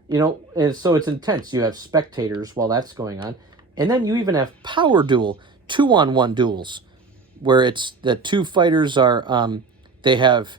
and so it's intense. You have spectators while that's going on, and then you even have power duel, 2-on-1 duels, where it's the 2 fighters are they have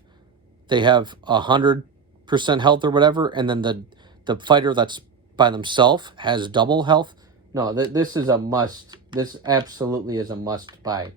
100% health or whatever, and then the fighter that's by themselves has double health. No, this is a must. This absolutely is a must buy.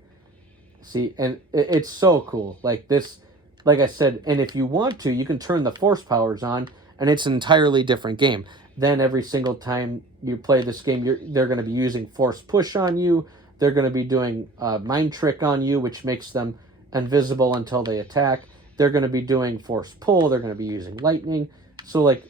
See, and it's so cool. Like this, like I said, and if you want to, you can turn the force powers on, and it's an entirely different game. Then every single time you play this game, they're going to be using force push on you. They're going to be doing mind trick on you, which makes them invisible until they attack. They're going to be doing force pull. They're going to be using lightning. So like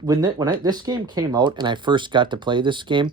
when this game came out and I first got to play this game,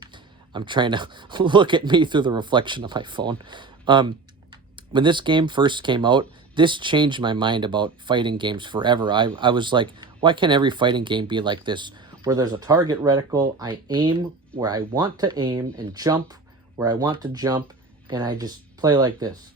I'm trying to look at me through the reflection of my phone. When this game first came out, this changed my mind about fighting games forever. I was like, why can't every fighting game be like this? Where there's a target reticle, I aim where I want to aim and jump where I want to jump, and I just play like this,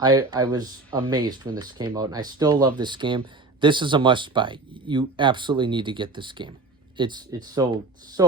I was amazed when this came out, and I still love this game. This is a must-buy. You absolutely need to get this game. It's so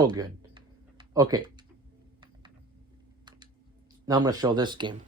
good. Okay. Now I'm going to show this game.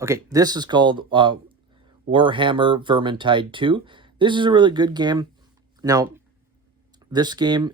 Okay, this is called Warhammer Vermintide 2. This is a really good game. Now, this game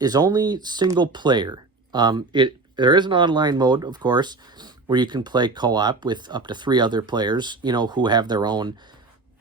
is only single player. There is an online mode, of course, where you can play co-op with up to 3 other players, who have their own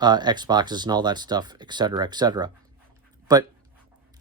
Xboxes and all that stuff, etc., etc. But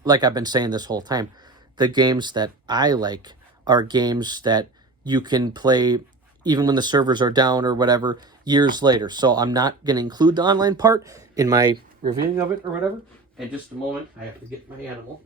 like I've been saying this whole time, the games that I like are games that you can play even when the servers are down or whatever years later. So I'm not going to include the online part in my reviewing of it or whatever. In just a moment, I have to get my animal.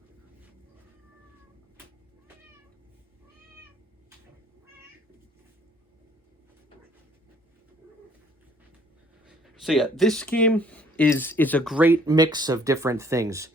So yeah, this game is a great mix of different things.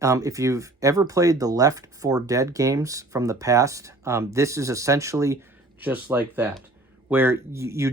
If you've ever played the Left 4 Dead games from the past, this is essentially just like that, where you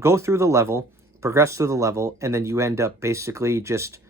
go through the level, progress through the level, and then you end up basically just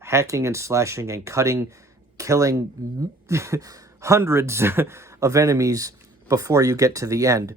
hacking and slashing and cutting, killing hundreds of enemies before you get to the end,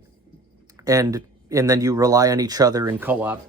and then you rely on each other in co-op,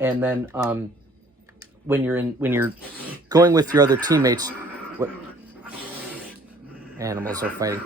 and then when you're going with your other teammates, what animals are fighting.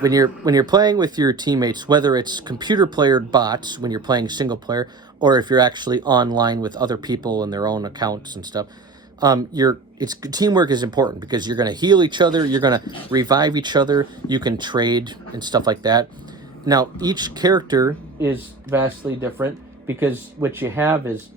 When you're playing with your teammates, whether it's computer playered bots when you're playing single player, or if you're actually online with other people and their own accounts and stuff, teamwork is important because you're going to heal each other, you're going to revive each other, you can trade and stuff like that. Now, each character is vastly different because what you have is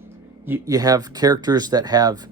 you have characters that have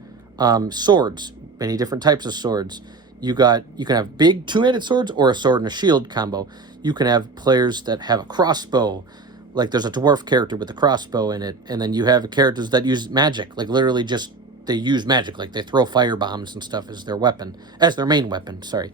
swords, many different types of swords. You can have big two-handed swords or a sword and a shield combo. You can have players that have a crossbow, like there's a dwarf character with a crossbow in it, and then you have characters that use magic, like literally just they use magic, like they throw fire bombs and stuff as their weapon, as their main weapon. Sorry,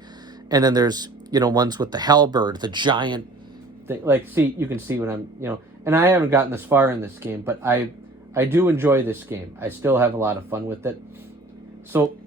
and then there's ones with the halberd, the giant thing. Like, you can see what I'm and I haven't gotten this far in this game, but I do enjoy this game. I still have a lot of fun with it. So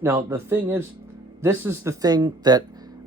now the thing is, this is the thing that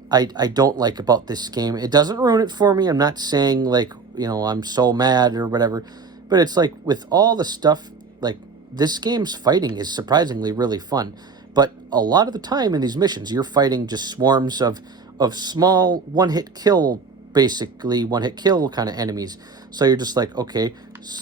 I don't like about this game. It doesn't ruin it for me. I'm not saying like, I'm so mad or whatever, but it's like with all the stuff, like this game's fighting is surprisingly really fun. But a lot of the time in these missions, you're fighting just swarms of small one-hit kill, basically one-hit kill kind of enemies. So you're just like, okay,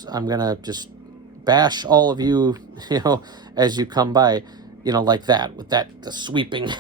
I'm going to just bash all of you, as you come by, like that, with the sweeping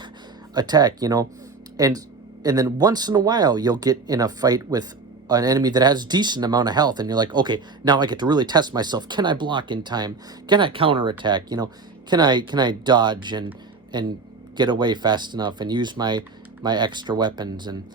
attack, and then once in a while you'll get in a fight with an enemy that has decent amount of health, and you're like, okay, now I get to really test myself. Can I block in time? Can I counterattack? Can I dodge and get away fast enough and use my extra weapons? And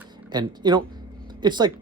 it's like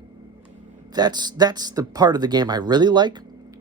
that's the part of the game I really like,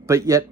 but yet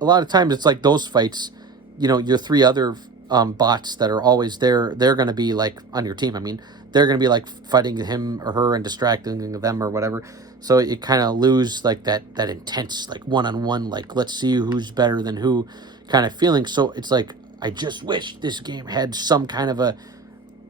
a lot of times it's like those fights, your three other bots that are always there, they're going to be like on your team. I mean, they're going to be like fighting him or her and distracting them or whatever. So it kind of lose like that intense, like one-on-one, like let's see who's better than who kind of feeling. So it's like, I just wish this game had some kind of a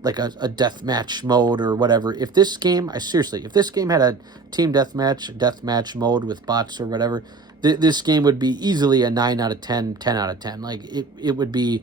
deathmatch mode or whatever. If this game had a team deathmatch mode with bots or whatever, this game would be easily a 9 out of 10, 10 out of 10. Like it would be,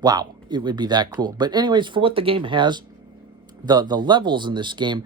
wow, it would be that cool. But anyways, for what the game has, the levels in this game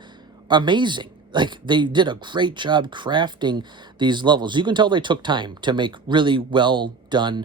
are amazing. Like, they did a great job crafting these levels. You can tell they took time to make really well done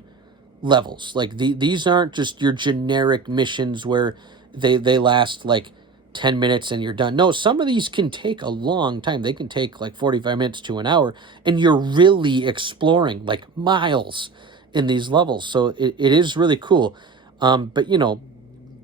levels. Like, these aren't just your generic missions where they last like 10 minutes and you're done. No, some of these can take a long time. They can take like 45 minutes to an hour, and you're really exploring like miles in these levels. So it is really cool. But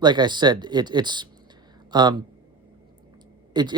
like I said, it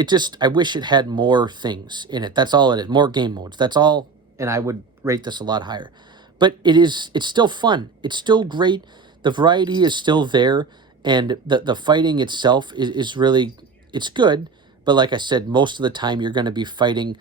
just, I wish it had more things in it. That's all it is. More game modes. That's all. And I would rate this a lot higher. But it's still fun. It's still great. The variety is still there. And the fighting itself is really, it's good. But like I said, most of the time you're going to be fighting,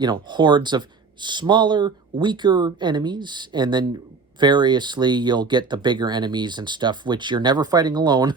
hordes of smaller, weaker enemies. And then variously you'll get the bigger enemies and stuff, which you're never fighting alone.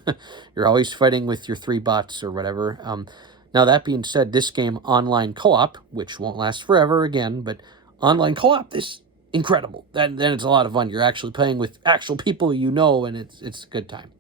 You're always fighting with your 3 bots or whatever. Now, that being said, this game, online co-op, which won't last forever again, but online co-op is incredible. Then it's a lot of fun. You're actually playing with actual people and it's a good time.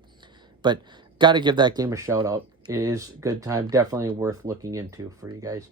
But got to give that game a shout-out. It is a good time. Definitely worth looking into for you guys.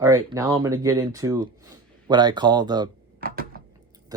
All right, now I'm going to get into what I call the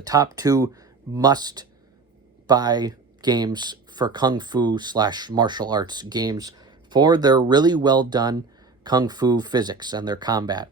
top 2 must-buy games for Kung Fu / martial arts games for their really well done kung fu physics and their combat.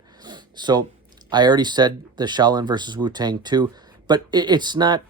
So I already said the Shaolin versus Wu-Tang 2, but it's not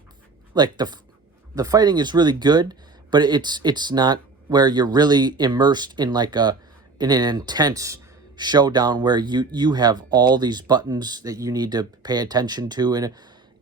like the fighting is really good, but it's not where you're really immersed in like in an intense showdown where you have all these buttons that you need to pay attention to, and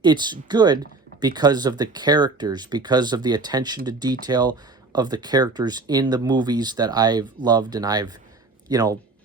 it's good because of the characters, because of the attention to detail of the characters in the movies that I've loved and I've,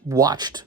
watched,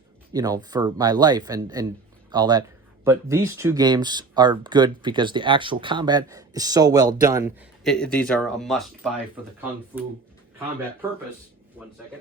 for my life and all that. But these two games are good because the actual combat is so well done. These are a must-buy for the Kung Fu combat purpose. 1 second.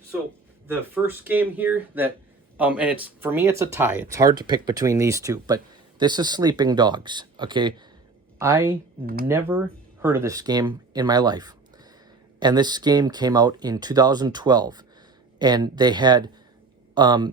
So the first game here that, and it's, for me, it's a tie. It's hard to pick between these two, but this is Sleeping Dogs, okay? I never heard of this game in my life. And this game came out in 2012. And they had, and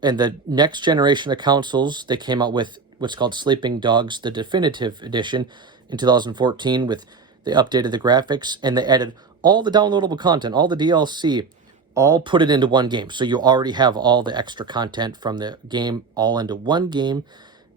the next generation of consoles, they came out with what's called Sleeping Dogs, the definitive edition, in 2014 with, they updated the graphics, and they added all the downloadable content, all the DLC, all put it into one game. So you already have all the extra content from the game all into one game.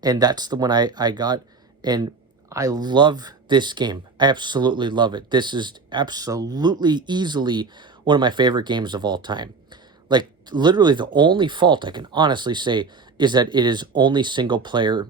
And that's the one I got. And I love this game. I absolutely love it. This is absolutely easily one of my favorite games of all time. Like, literally the only fault I can honestly say is that it is only single player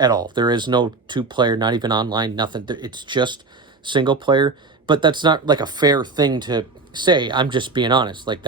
at all. There is no two-player, not even online, nothing. It's just single player. But that's not like a fair thing to say. I'm just being honest. Like,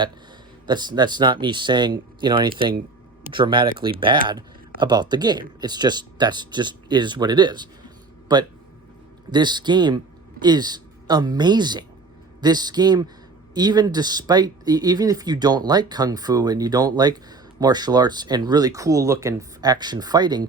that's not me saying, anything dramatically bad about the game. It's just, that's just is what it is. But this game is amazing. This game, even if you don't like kung fu and you don't like martial arts and really cool looking action fighting,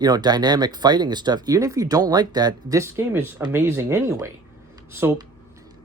dynamic fighting and stuff, even if you don't like that, this game is amazing anyway. So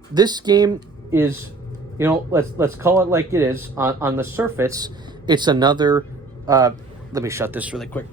this game is, let's call it like it is. On the surface, it's another, let me shut this really quick.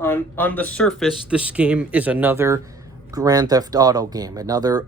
On the surface, this game is another Grand Theft Auto game, another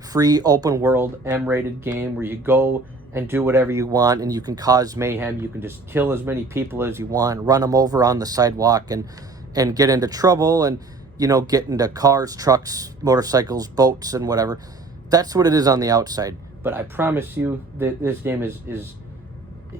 free open world M-rated game where you go and do whatever you want and you can cause mayhem. You can just kill as many people as you want, run them over on the sidewalk and get into trouble and, get into cars, trucks, motorcycles, boats, and whatever. That's what it is on the outside. But I promise you that this game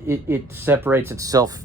it separates itself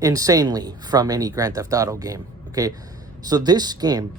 insanely from any Grand Theft Auto game. Okay, so this game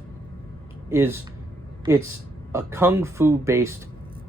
it's a kung fu based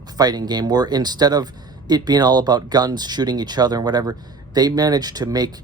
fighting game where instead of it being all about guns shooting each other and whatever, they managed to make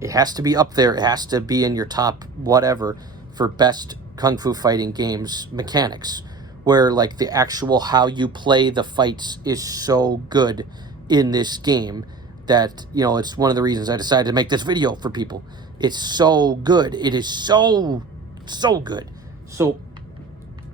it has to be up there, it has to be in your top whatever for best kung fu fighting games mechanics, where like the actual how you play the fights is so good in this game that, it's one of the reasons I decided to make this video for people. It's so good. It is so good. So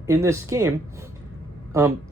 in this game,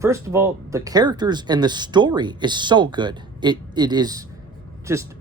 first of all, the characters and the story is so good. It is just,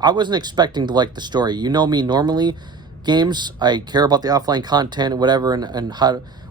I wasn't expecting to like the story. You know me, normally games, I care about the offline content and whatever, and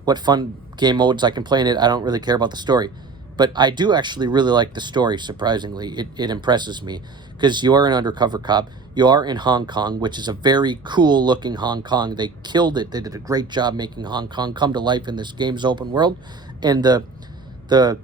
what fun game modes I can play in it. I don't really care about the story. But I do actually really like the story, surprisingly. It impresses me, because you are an undercover cop. You are in Hong Kong, which is a very cool-looking Hong Kong. They killed it. They did a great job making Hong Kong come to life in this game's open world. And the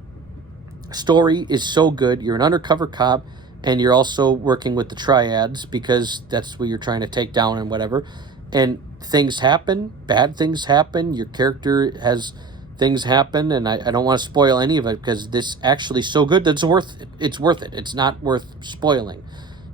story is so good. You're an undercover cop, and you're also working with the triads, because that's what you're trying to take down and whatever. And things happen. Bad things happen. Your character has things happen, and I don't want to spoil any of it, because this actually is so good that it's worth it. It's worth it. It's not worth spoiling.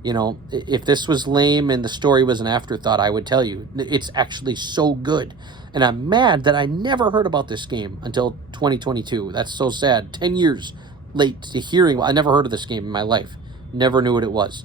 If this was lame and the story was an afterthought, I would tell you. It's actually so good. And I'm mad that I never heard about this game until 2022. That's so sad. 10 years late to hearing. I never heard of this game in my life. Never knew what it was.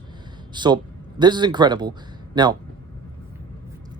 So this is incredible. Now,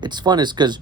it's fun is because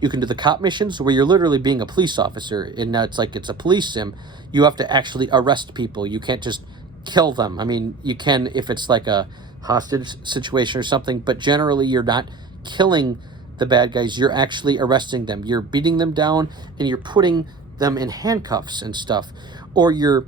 You can do the cop missions where you're literally being a police officer, and it's like it's a police sim. You have to actually arrest people. You can't just kill them. I mean, you can if it's like a hostage situation or something, but generally you're not killing the bad guys. You're actually arresting them. You're beating them down, and you're putting them in handcuffs and stuff. Or you're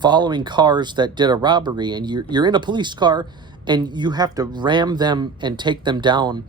following cars that did a robbery, and you're in a police car, and you have to ram them and take them down,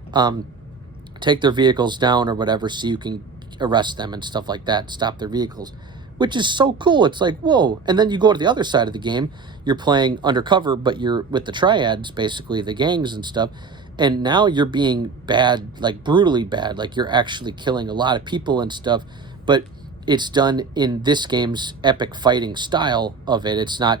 take their vehicles down or whatever, so you can arrest them and stuff like that, stop their vehicles, which is so cool. It's like, whoa. And then you go to the other side of the game, you're playing undercover, but you're with the triads, basically the gangs and stuff, and now you're being bad, like brutally bad, like you're actually killing a lot of people and stuff, but it's done in this game's epic fighting style of it. It's not,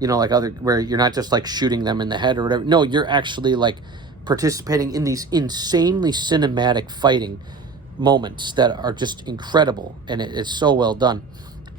like other, where you're not just like shooting them in the head or whatever. No, you're actually like participating in these insanely cinematic fighting moments that are just incredible, and it's so well done.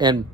And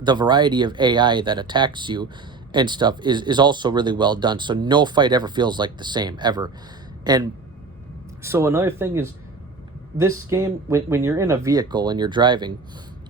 the variety of AI that attacks you and stuff is also really well done, so no fight ever feels like the same, ever. And so another thing is, this game, when you're in a vehicle and you're driving,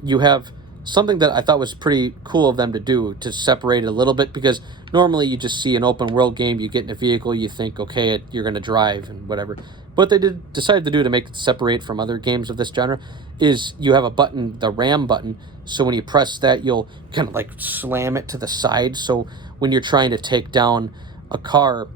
you have something that I thought was pretty cool of them to do, to separate it a little bit, because normally you just see an open world game, you get in a vehicle, you think, okay, you're going to drive and whatever. What they decided to do to make it separate from other games of this genre is you have a button, the RAM button, so when you press that, you'll kind of like slam it to the side, so when you're trying to take down a car,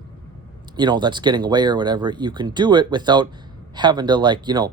that's getting away or whatever, you can do it without having to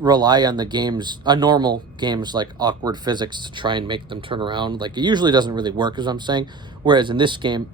rely on the normal games like awkward physics to try and make them turn around. Like, it usually doesn't really work, as I'm saying. Whereas in this game,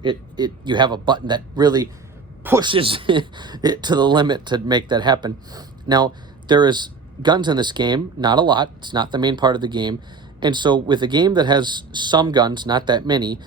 you have a button that really pushes it to the limit to make that happen. Now, there is guns in this game, not a lot. It's not the main part of the game. And so with a game that has some guns, not that many,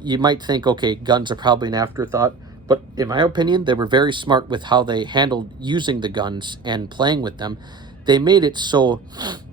you might think, okay, guns are probably an afterthought. But in my opinion, they were very smart with how they handled using the guns and playing with them. They made it so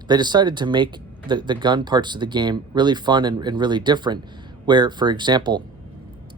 they decided to make the gun parts of the game really fun and really different, where, for example,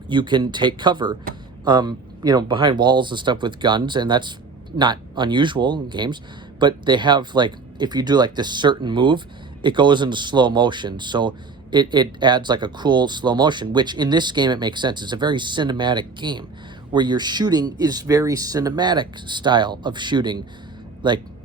you can take cover, behind walls and stuff with guns, and that's not unusual in games, but they have, like, if you do like this certain move, it goes into slow motion, so it adds like a cool slow motion, which in this game it makes sense. It's a very cinematic game where your shooting is very cinematic style of shooting,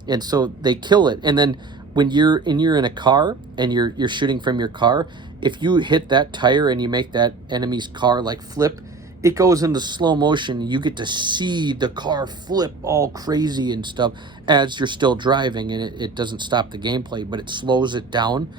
and so they kill it. And then when you're in a car and you're shooting from your car, if you hit that tire and you make that enemy's car like flip, it goes into slow motion. You get to see the car flip all crazy and stuff as you're still driving, and it doesn't stop the gameplay, but it slows it down.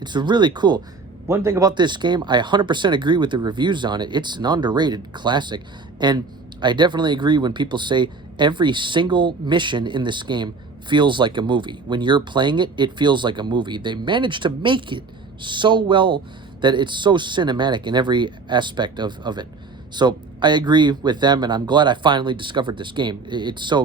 It's really cool. One thing about this game, I 100% agree with the reviews on it. It's an underrated classic, and I definitely agree when people say every single mission in this game feels like a movie. When you're playing it, it feels like a movie. They managed to make it so well that it's so cinematic in every aspect of it. So I agree with them, and I'm glad I finally discovered this game. It's so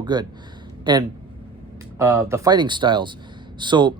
good. And the fighting styles. So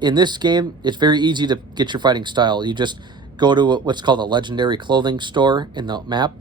in this game, it's very easy to get your fighting style. You just go to what's called a legendary clothing store in the map,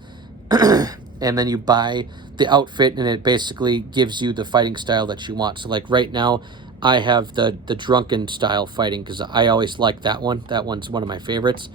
and then you buy the outfit, and it basically gives you the fighting style that you want. So like right now, I have the drunken style fighting because I always like that one. That one's one of my favorites.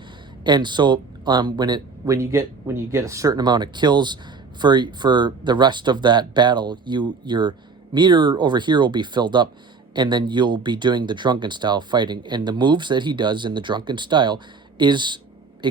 And so when you get a certain amount of kills for the rest of that battle, your meter over here will be filled up, and then you'll be doing the drunken style fighting. And the moves that he does in the drunken style is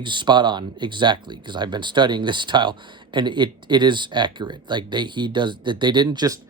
spot on, exactly, because I've been studying this style, and it is accurate. Like they didn't just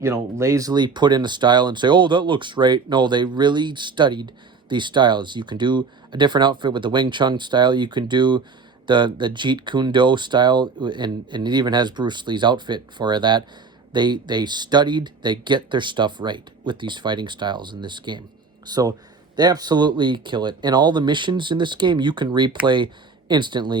lazily put in a style and say, oh, that looks right. No, they really studied these styles. You can do a different outfit with the Wing Chun style. You can do the Jeet Kune Do style, and it even has Bruce Lee's outfit for that. They studied, they get their stuff right with these fighting styles in this game. So they absolutely kill it. And all the missions in this game, you can replay instantly.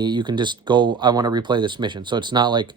You can just go, I want to replay this mission. So it's not like,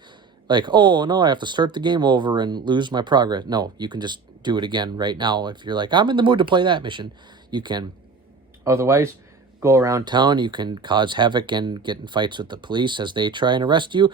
oh, no, I have to start the game over and lose my progress. No, you can just do it again right now. If you're like, I'm in the mood to play that mission, you can. Otherwise, go around town. You can cause havoc and get in fights with the police as they try and arrest you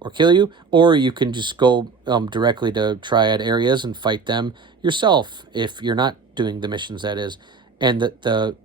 or kill you. Or you can just go directly to triad areas and fight them. yourself if you're not doing the missions, that is. And the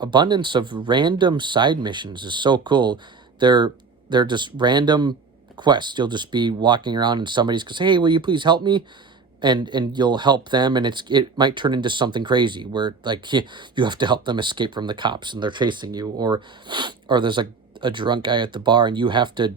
abundance of random side missions is so cool. They're just random quests. You'll just be walking around and somebody's gonna say, "Hey, will you please help me?" And you'll help them, and it might turn into something crazy where like you have to help them escape from the cops and they're chasing you, or there's a drunk guy at the bar and you have to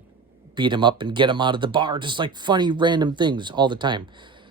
beat him up and get him out of the bar. Just like funny random things all the time.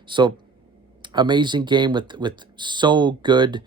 So amazing game with so good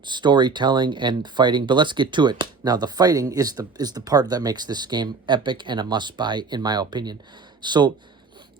storytelling and fighting. But let's get to it now. The fighting is the part that makes this game epic and a must buy in my opinion. So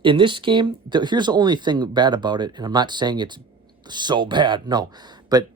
in this game, here's the only thing bad about it, and I'm not saying it's so bad, no, but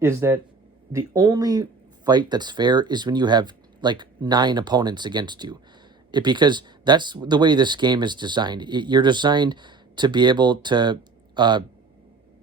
is that the only fight that's fair is when you have like 9 opponents against you. Because that's the way this game is designed. You're designed to be able to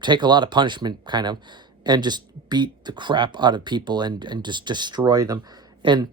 take a lot of punishment, kind of, and just beat the crap out of people and just destroy them. And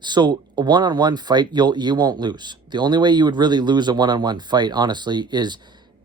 so a one-on-one fight, you won't lose. The only way you would really lose a one-on-one fight, honestly, is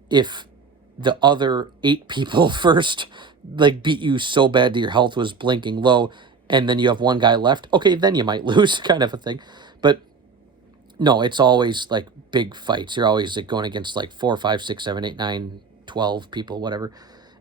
if the other 8 people first like beat you so bad that your health was blinking low, and then you have one guy left. Okay, then you might lose, kind of a thing. But no, it's always like big fights. You're always like going against like 4, 5, 6, 7, 8, 9, 12 people, whatever.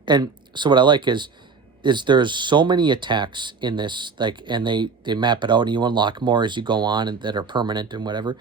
And so what I like is there's so many attacks in this, like, and they map it out, and you unlock more as you go on, and that are permanent and whatever.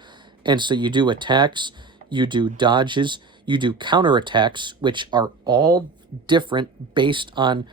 And so you do attacks, you do dodges, you do counterattacks, which are all different based on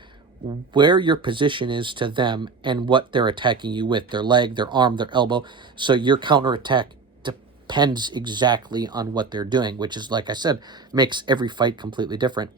where your position is to them and what they're attacking you with, their leg, their arm, their elbow. So your counterattack depends exactly on what they're doing, which is, like I said, makes every fight completely different.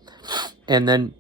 And then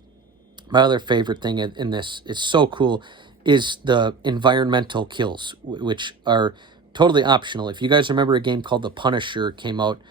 my other favorite thing in this, it's so cool, is the environmental kills, which are totally optional. If you guys remember a game called The Punisher came out,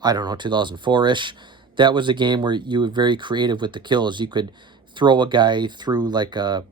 I don't know, 2004-ish, that was a game where you were very creative with the kills. You could throw a guy through like a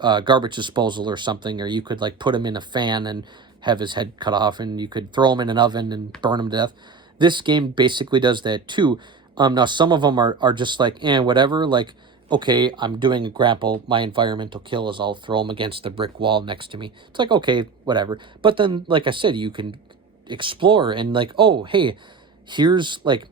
garbage disposal or something, or you could like put him in a fan and have his head cut off, and you could throw him in an oven and burn him to death. This game basically does that too. Now, some of them are just like, whatever. Like, okay, I'm doing a grapple. My environmental kill is I'll throw him against the brick wall next to me. It's like, okay, whatever. But then, like I said, you can explore and like, oh, hey, here's like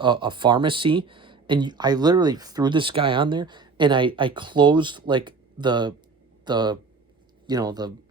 a pharmacy. And I literally threw this guy on there, and I closed like the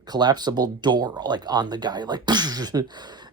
collapsible door like on the guy, like,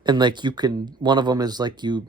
and like one of them is like you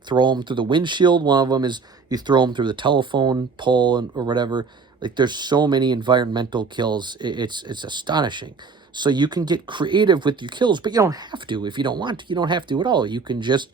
throw them through the windshield. One of them is you throw them through the telephone pole or whatever. Like, there's so many environmental kills. It's astonishing. So you can get creative with your kills, but you don't have to. If you don't want to, you don't have to at all. You can just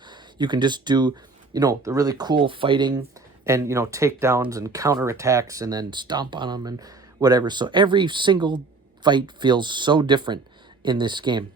do, the really cool fighting and, takedowns and counterattacks and then stomp on them and whatever. So every single fight feels so different in this game.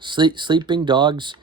Sleeping Dogs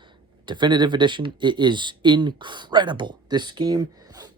Definitive Edition, it is incredible. This game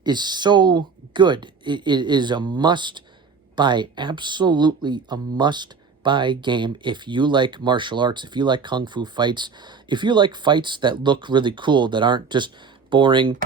is so good. It is a must-buy, absolutely a must-buy game if you like martial arts, if you like kung fu fights, if you like fights that look really cool, that aren't just boring,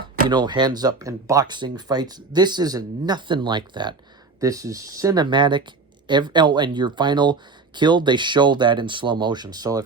hands up and boxing fights. This is nothing like that. This is cinematic. And your final kill, they show that in slow motion. So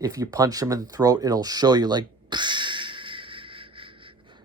if you punch him in the throat, it'll show you like,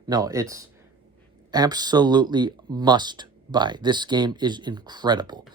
no, it's absolutely must buy. This game is incredible.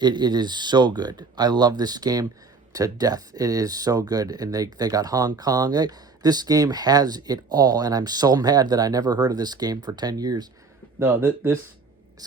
It is so good. I love this game to death. It is so good. And they got Hong Kong. This game has it all. And I'm so mad that I never heard of this game for 10 years. No, this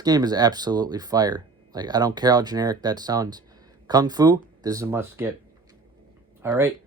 game is absolutely fire. Like, I don't care how generic that sounds. Kung Fu, this is a must get. All right.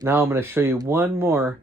Now I'm going to show you one more.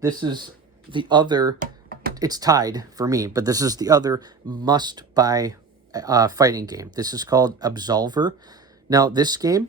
This is the other, it's tied for me, but this is the other must-buy fighting game. This is called Absolver. Now, this game,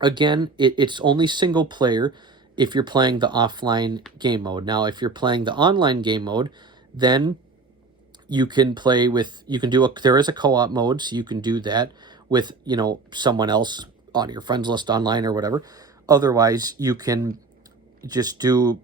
again, it's only single player if you're playing the offline game mode. Now, if you're playing the online game mode, then you can play with, there is a co-op mode, so you can do that with, someone else on your friends list online or whatever. Otherwise, you can do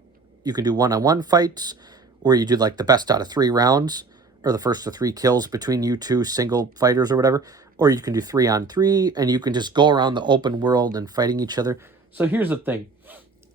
one-on-one fights, where you do like the best out of 3 rounds, or the first of 3 kills between you two single fighters or whatever. Or you can do 3-on-3, and you can just go around the open world and fighting each other. So here's the thing.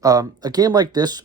A game like this,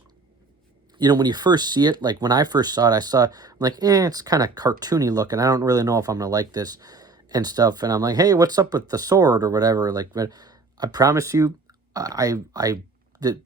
you know, when you first see it, like when I first saw it, I'm like, it's kind of cartoony looking. I don't really know if I'm going to like this and stuff. And I'm like, hey, what's up with the sword or whatever? Like, but I promise you, that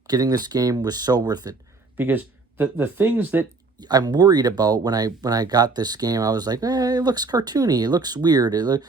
getting this game was so worth it. Because the things that I'm worried about when I got this game, I was like, it looks cartoony. It looks weird.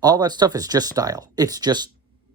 All that stuff is just style. It's just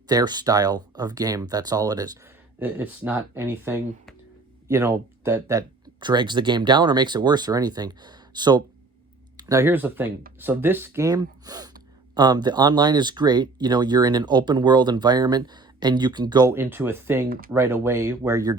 their style of game. That's all it is. It's not anything, you know, that drags the game down or makes it worse or anything. So now here's the thing. So this game, the online is great. You know, you're in an open world environment and you can go into a thing right away where you're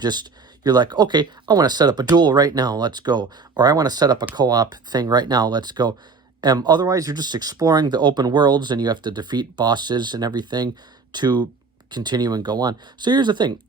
like, okay, I want to set up a duel right now. Let's go. Or I want to set up a co-op thing right now. Let's go. Otherwise, you're just exploring the open worlds and you have to defeat bosses and everything to continue and go on. So here's the thing.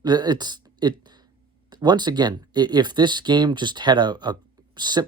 Once again, if this game just had a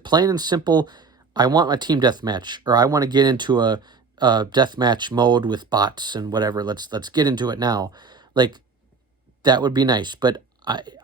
plain and simple, I want my team deathmatch, or I want to get into a deathmatch mode with bots and whatever. Let's get into it now. Like, that would be nice. But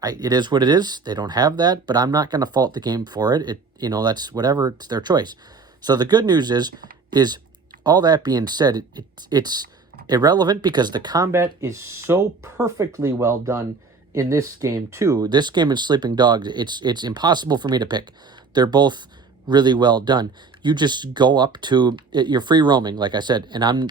it is what it is. They don't have that, but I'm not going to fault the game for it. That's whatever. It's their choice. So the good news is all that being said, it's irrelevant because the combat is so perfectly well done in this game too. This game and Sleeping Dogs, it's impossible for me to pick. They're both really well done. You just go up to, you're free roaming, like I said, and I'm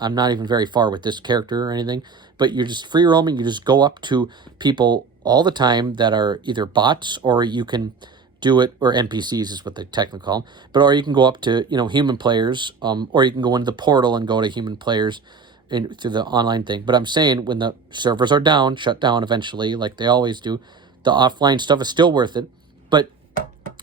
not even very far with this character or anything, but you're just free roaming. You just go up to people all the time that are either bots, or you can do it, or NPCs is what they technically call them, or you can go up to, human players, or you can go into the portal and go to human players through the online thing. But I'm saying, when the servers are down, shut down eventually, like they always do, the offline stuff is still worth it. But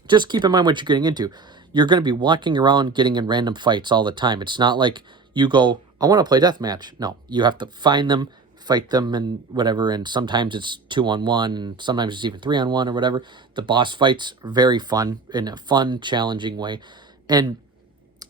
just keep in mind what you're getting into. You're going to be walking around getting in random fights all the time. It's not like you go, I want to play deathmatch. No, you have to find them, fight them, and whatever. And sometimes it's 2-on-1, and sometimes it's even 3-on-1 or whatever. The boss fights are very fun, in a fun, challenging way. And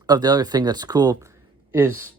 the other thing that's cool is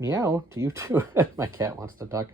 meow to you too. My cat wants to talk.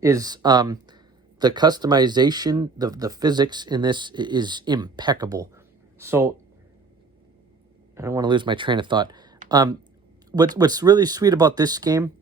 Is the customization, the physics in this is impeccable. So I don't want to lose my train of thought. What's really sweet about this game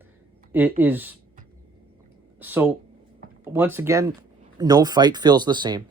is, so once again, no fight feels the same.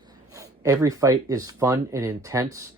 Every fight is fun and intense.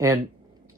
And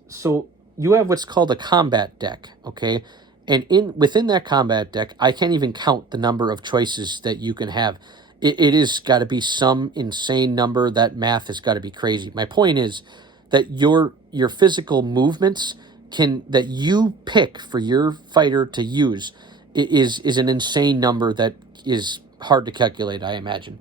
so you have what's called a combat deck, okay? And within that combat deck, I can't even count the number of choices that you can have. It has got to be some insane number. That math has got to be crazy. My point is that your physical movements that you pick for your fighter to use is an insane number that is hard to calculate, I imagine.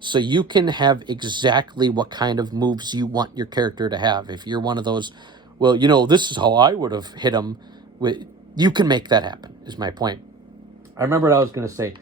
So you can have exactly what kind of moves you want your character to have. If you're one of those, well, this is how I would have hit him with. You can make that happen, is my point. I remember what I was going to say.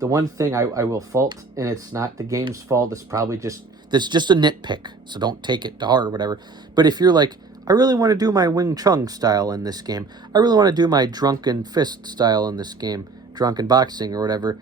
The one thing I will fault, and it's not the game's fault, it's probably just a nitpick, so don't take it to heart or whatever. But if you're like, I really want to do my Wing Chun style in this game, I really want to do my Drunken Fist style in this game, Drunken Boxing or whatever,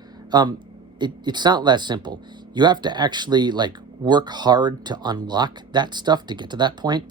it's not that simple. You have to actually work hard to unlock that stuff to get to that point.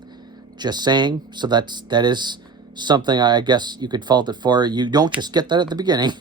Just saying. So that is something I guess you could fault it for. You don't just get that at the beginning.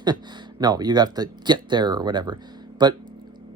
No, you have to get there or whatever. But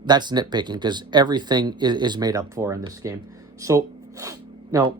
that's nitpicking, because everything is made up for in this game. So now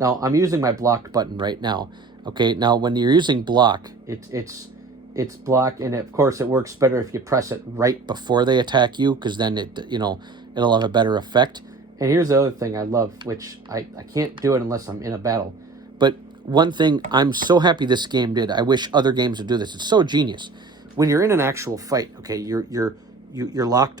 I'm using my block button right now. Okay, now when you're using block, it's block, and of course it works better if you press it right before they attack you, because then it'll have a better effect. And here's the other thing I love, which I can't do it unless I'm in a battle. But one thing I'm so happy this game did, I wish other games would do this. It's so genius. When you're in an actual fight, okay, you're locked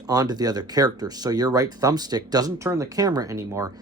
onto the other character, so your right thumbstick doesn't turn the camera anymore.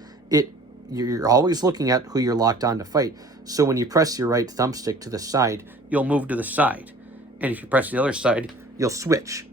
You're always looking at who you're locked on to fight. So when you press your right thumbstick to the side, you'll move to the side. And if you press the other side, you'll switch.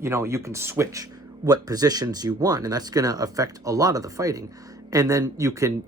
You can switch what positions you want, and that's going to affect a lot of the fighting. and then you can,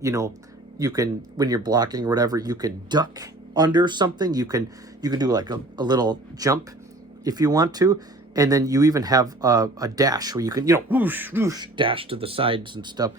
when you're blocking or whatever, you can duck under something. You can do like a little jump if you want to, and then you even have a dash where you can, whoosh whoosh, dash to the sides and stuff.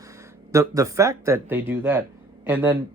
The fact that they do that, and then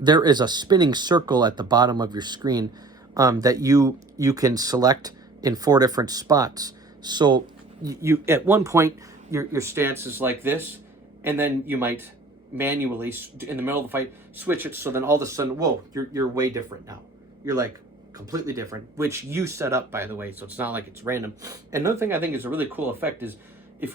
there is a spinning circle at the bottom of your screen that you can select in 4 different spots. So you at one point your stance is like this, and then you might manually in the middle of the fight switch it, so then all of a sudden, whoa, you're way different now. You're like completely different, which you set up, by the way, so it's not like it's random. Another thing I think is a really cool effect is if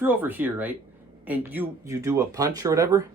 you're over here, right, and you do a punch or whatever,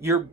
your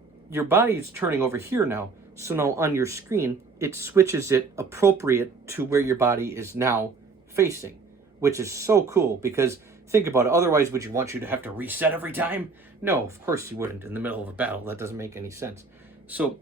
body is turning over here now. So now on your screen, it switches it appropriate to where your body is now facing, which is so cool, because think about it. Otherwise, would you want you to have to reset every time? No, of course you wouldn't in the middle of a battle. That doesn't make any sense. So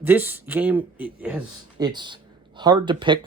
this game, it's hard to pick.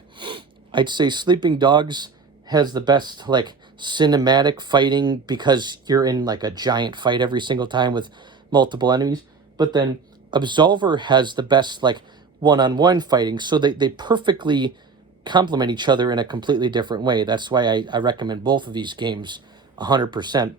I'd say Sleeping Dogs has the best like cinematic fighting, because you're in like a giant fight every single time with multiple enemies. But then Absolver has the best like one-on-one fighting, so they perfectly complement each other in a completely different way. That's why I recommend both of these games 100%.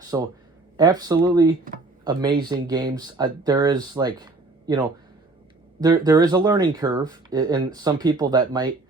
So absolutely amazing games. There is like, there is a learning curve, and some people that might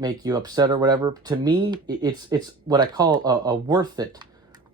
make you upset or whatever. To me, it's what I call a worth it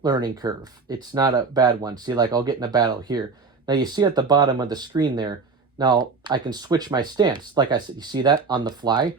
learning curve. It's not a bad one. See, like I'll get in a battle here. Now you see at the bottom of the screen there, now I can switch my stance. Like I said, you see that on the fly?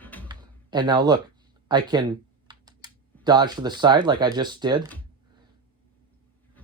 And now look, I can dodge to the side like I just did.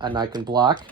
And I can block.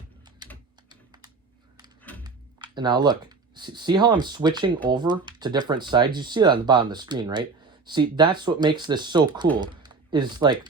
And now look, see how I'm switching over to different sides? You see that on the bottom of the screen, right? See, that's what makes this so cool, is like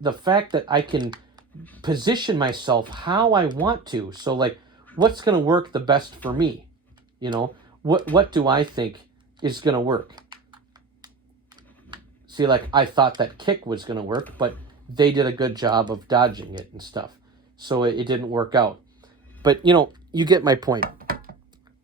the fact that I can position myself how I want to. So like, what's going to work the best for me? What do I think is going to work? See, like I thought that kick was going to work, but they did a good job of dodging it and stuff. So it didn't work out. But, you get my point.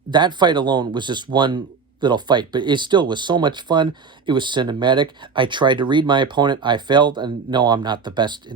That fight alone was just one little fight, but it still was so much fun. It was cinematic. I tried to read my opponent. I failed, and no, I'm not the best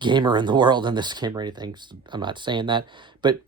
gamer in the world in this game or anything. I'm not saying that, but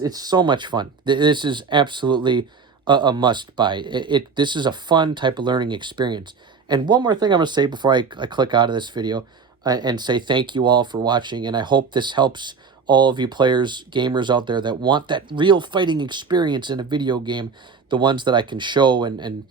it's so much fun. This is absolutely a must-buy. This is a fun type of learning experience. And one more thing I'm going to say before I click out of this video and say thank you all for watching, and I hope this helps all of you players, gamers out there that want that real fighting experience in a video game, the ones that I can show and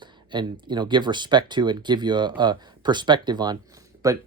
give respect to and give you a perspective on. But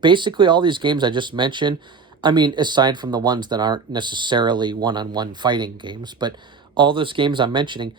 basically all these games I just mentioned, I mean, aside from the ones that aren't necessarily one-on-one fighting games, but all those games I'm mentioning,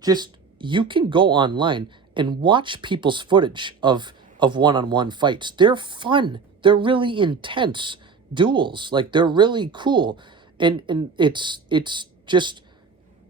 just you can go online and watch people's footage of one-on-one fights. They're fun. They're really intense duels. Like, they're really cool. And it's just,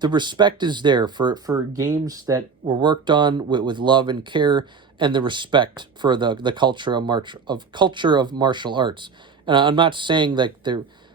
the respect is there for games that were worked on with love and care, and the respect for the culture of martial arts. And I'm not saying that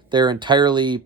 they're entirely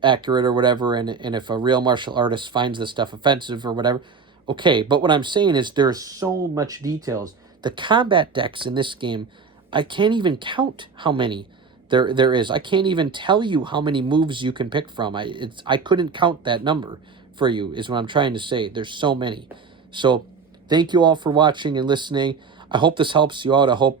accurate or whatever, and if a real martial artist finds this stuff offensive or whatever, okay. But what I'm saying is there's so much details. The combat decks in this game, I can't even count how many there is. I can't even tell you how many moves you can pick from. I couldn't count that number for you, is what I'm trying to say. There's so many. So thank you all for watching and listening. I hope this helps you out. I hope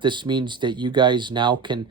this means that you guys now can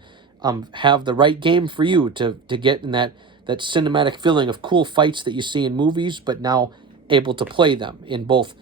have the right game for you to get in that cinematic feeling of cool fights that you see in movies, but now able to play them in both,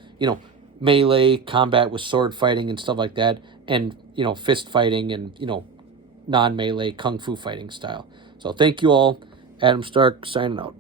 melee combat with sword fighting and stuff like that, and, fist fighting and, non-melee kung fu fighting style. So thank you all. Adam Stark signing out.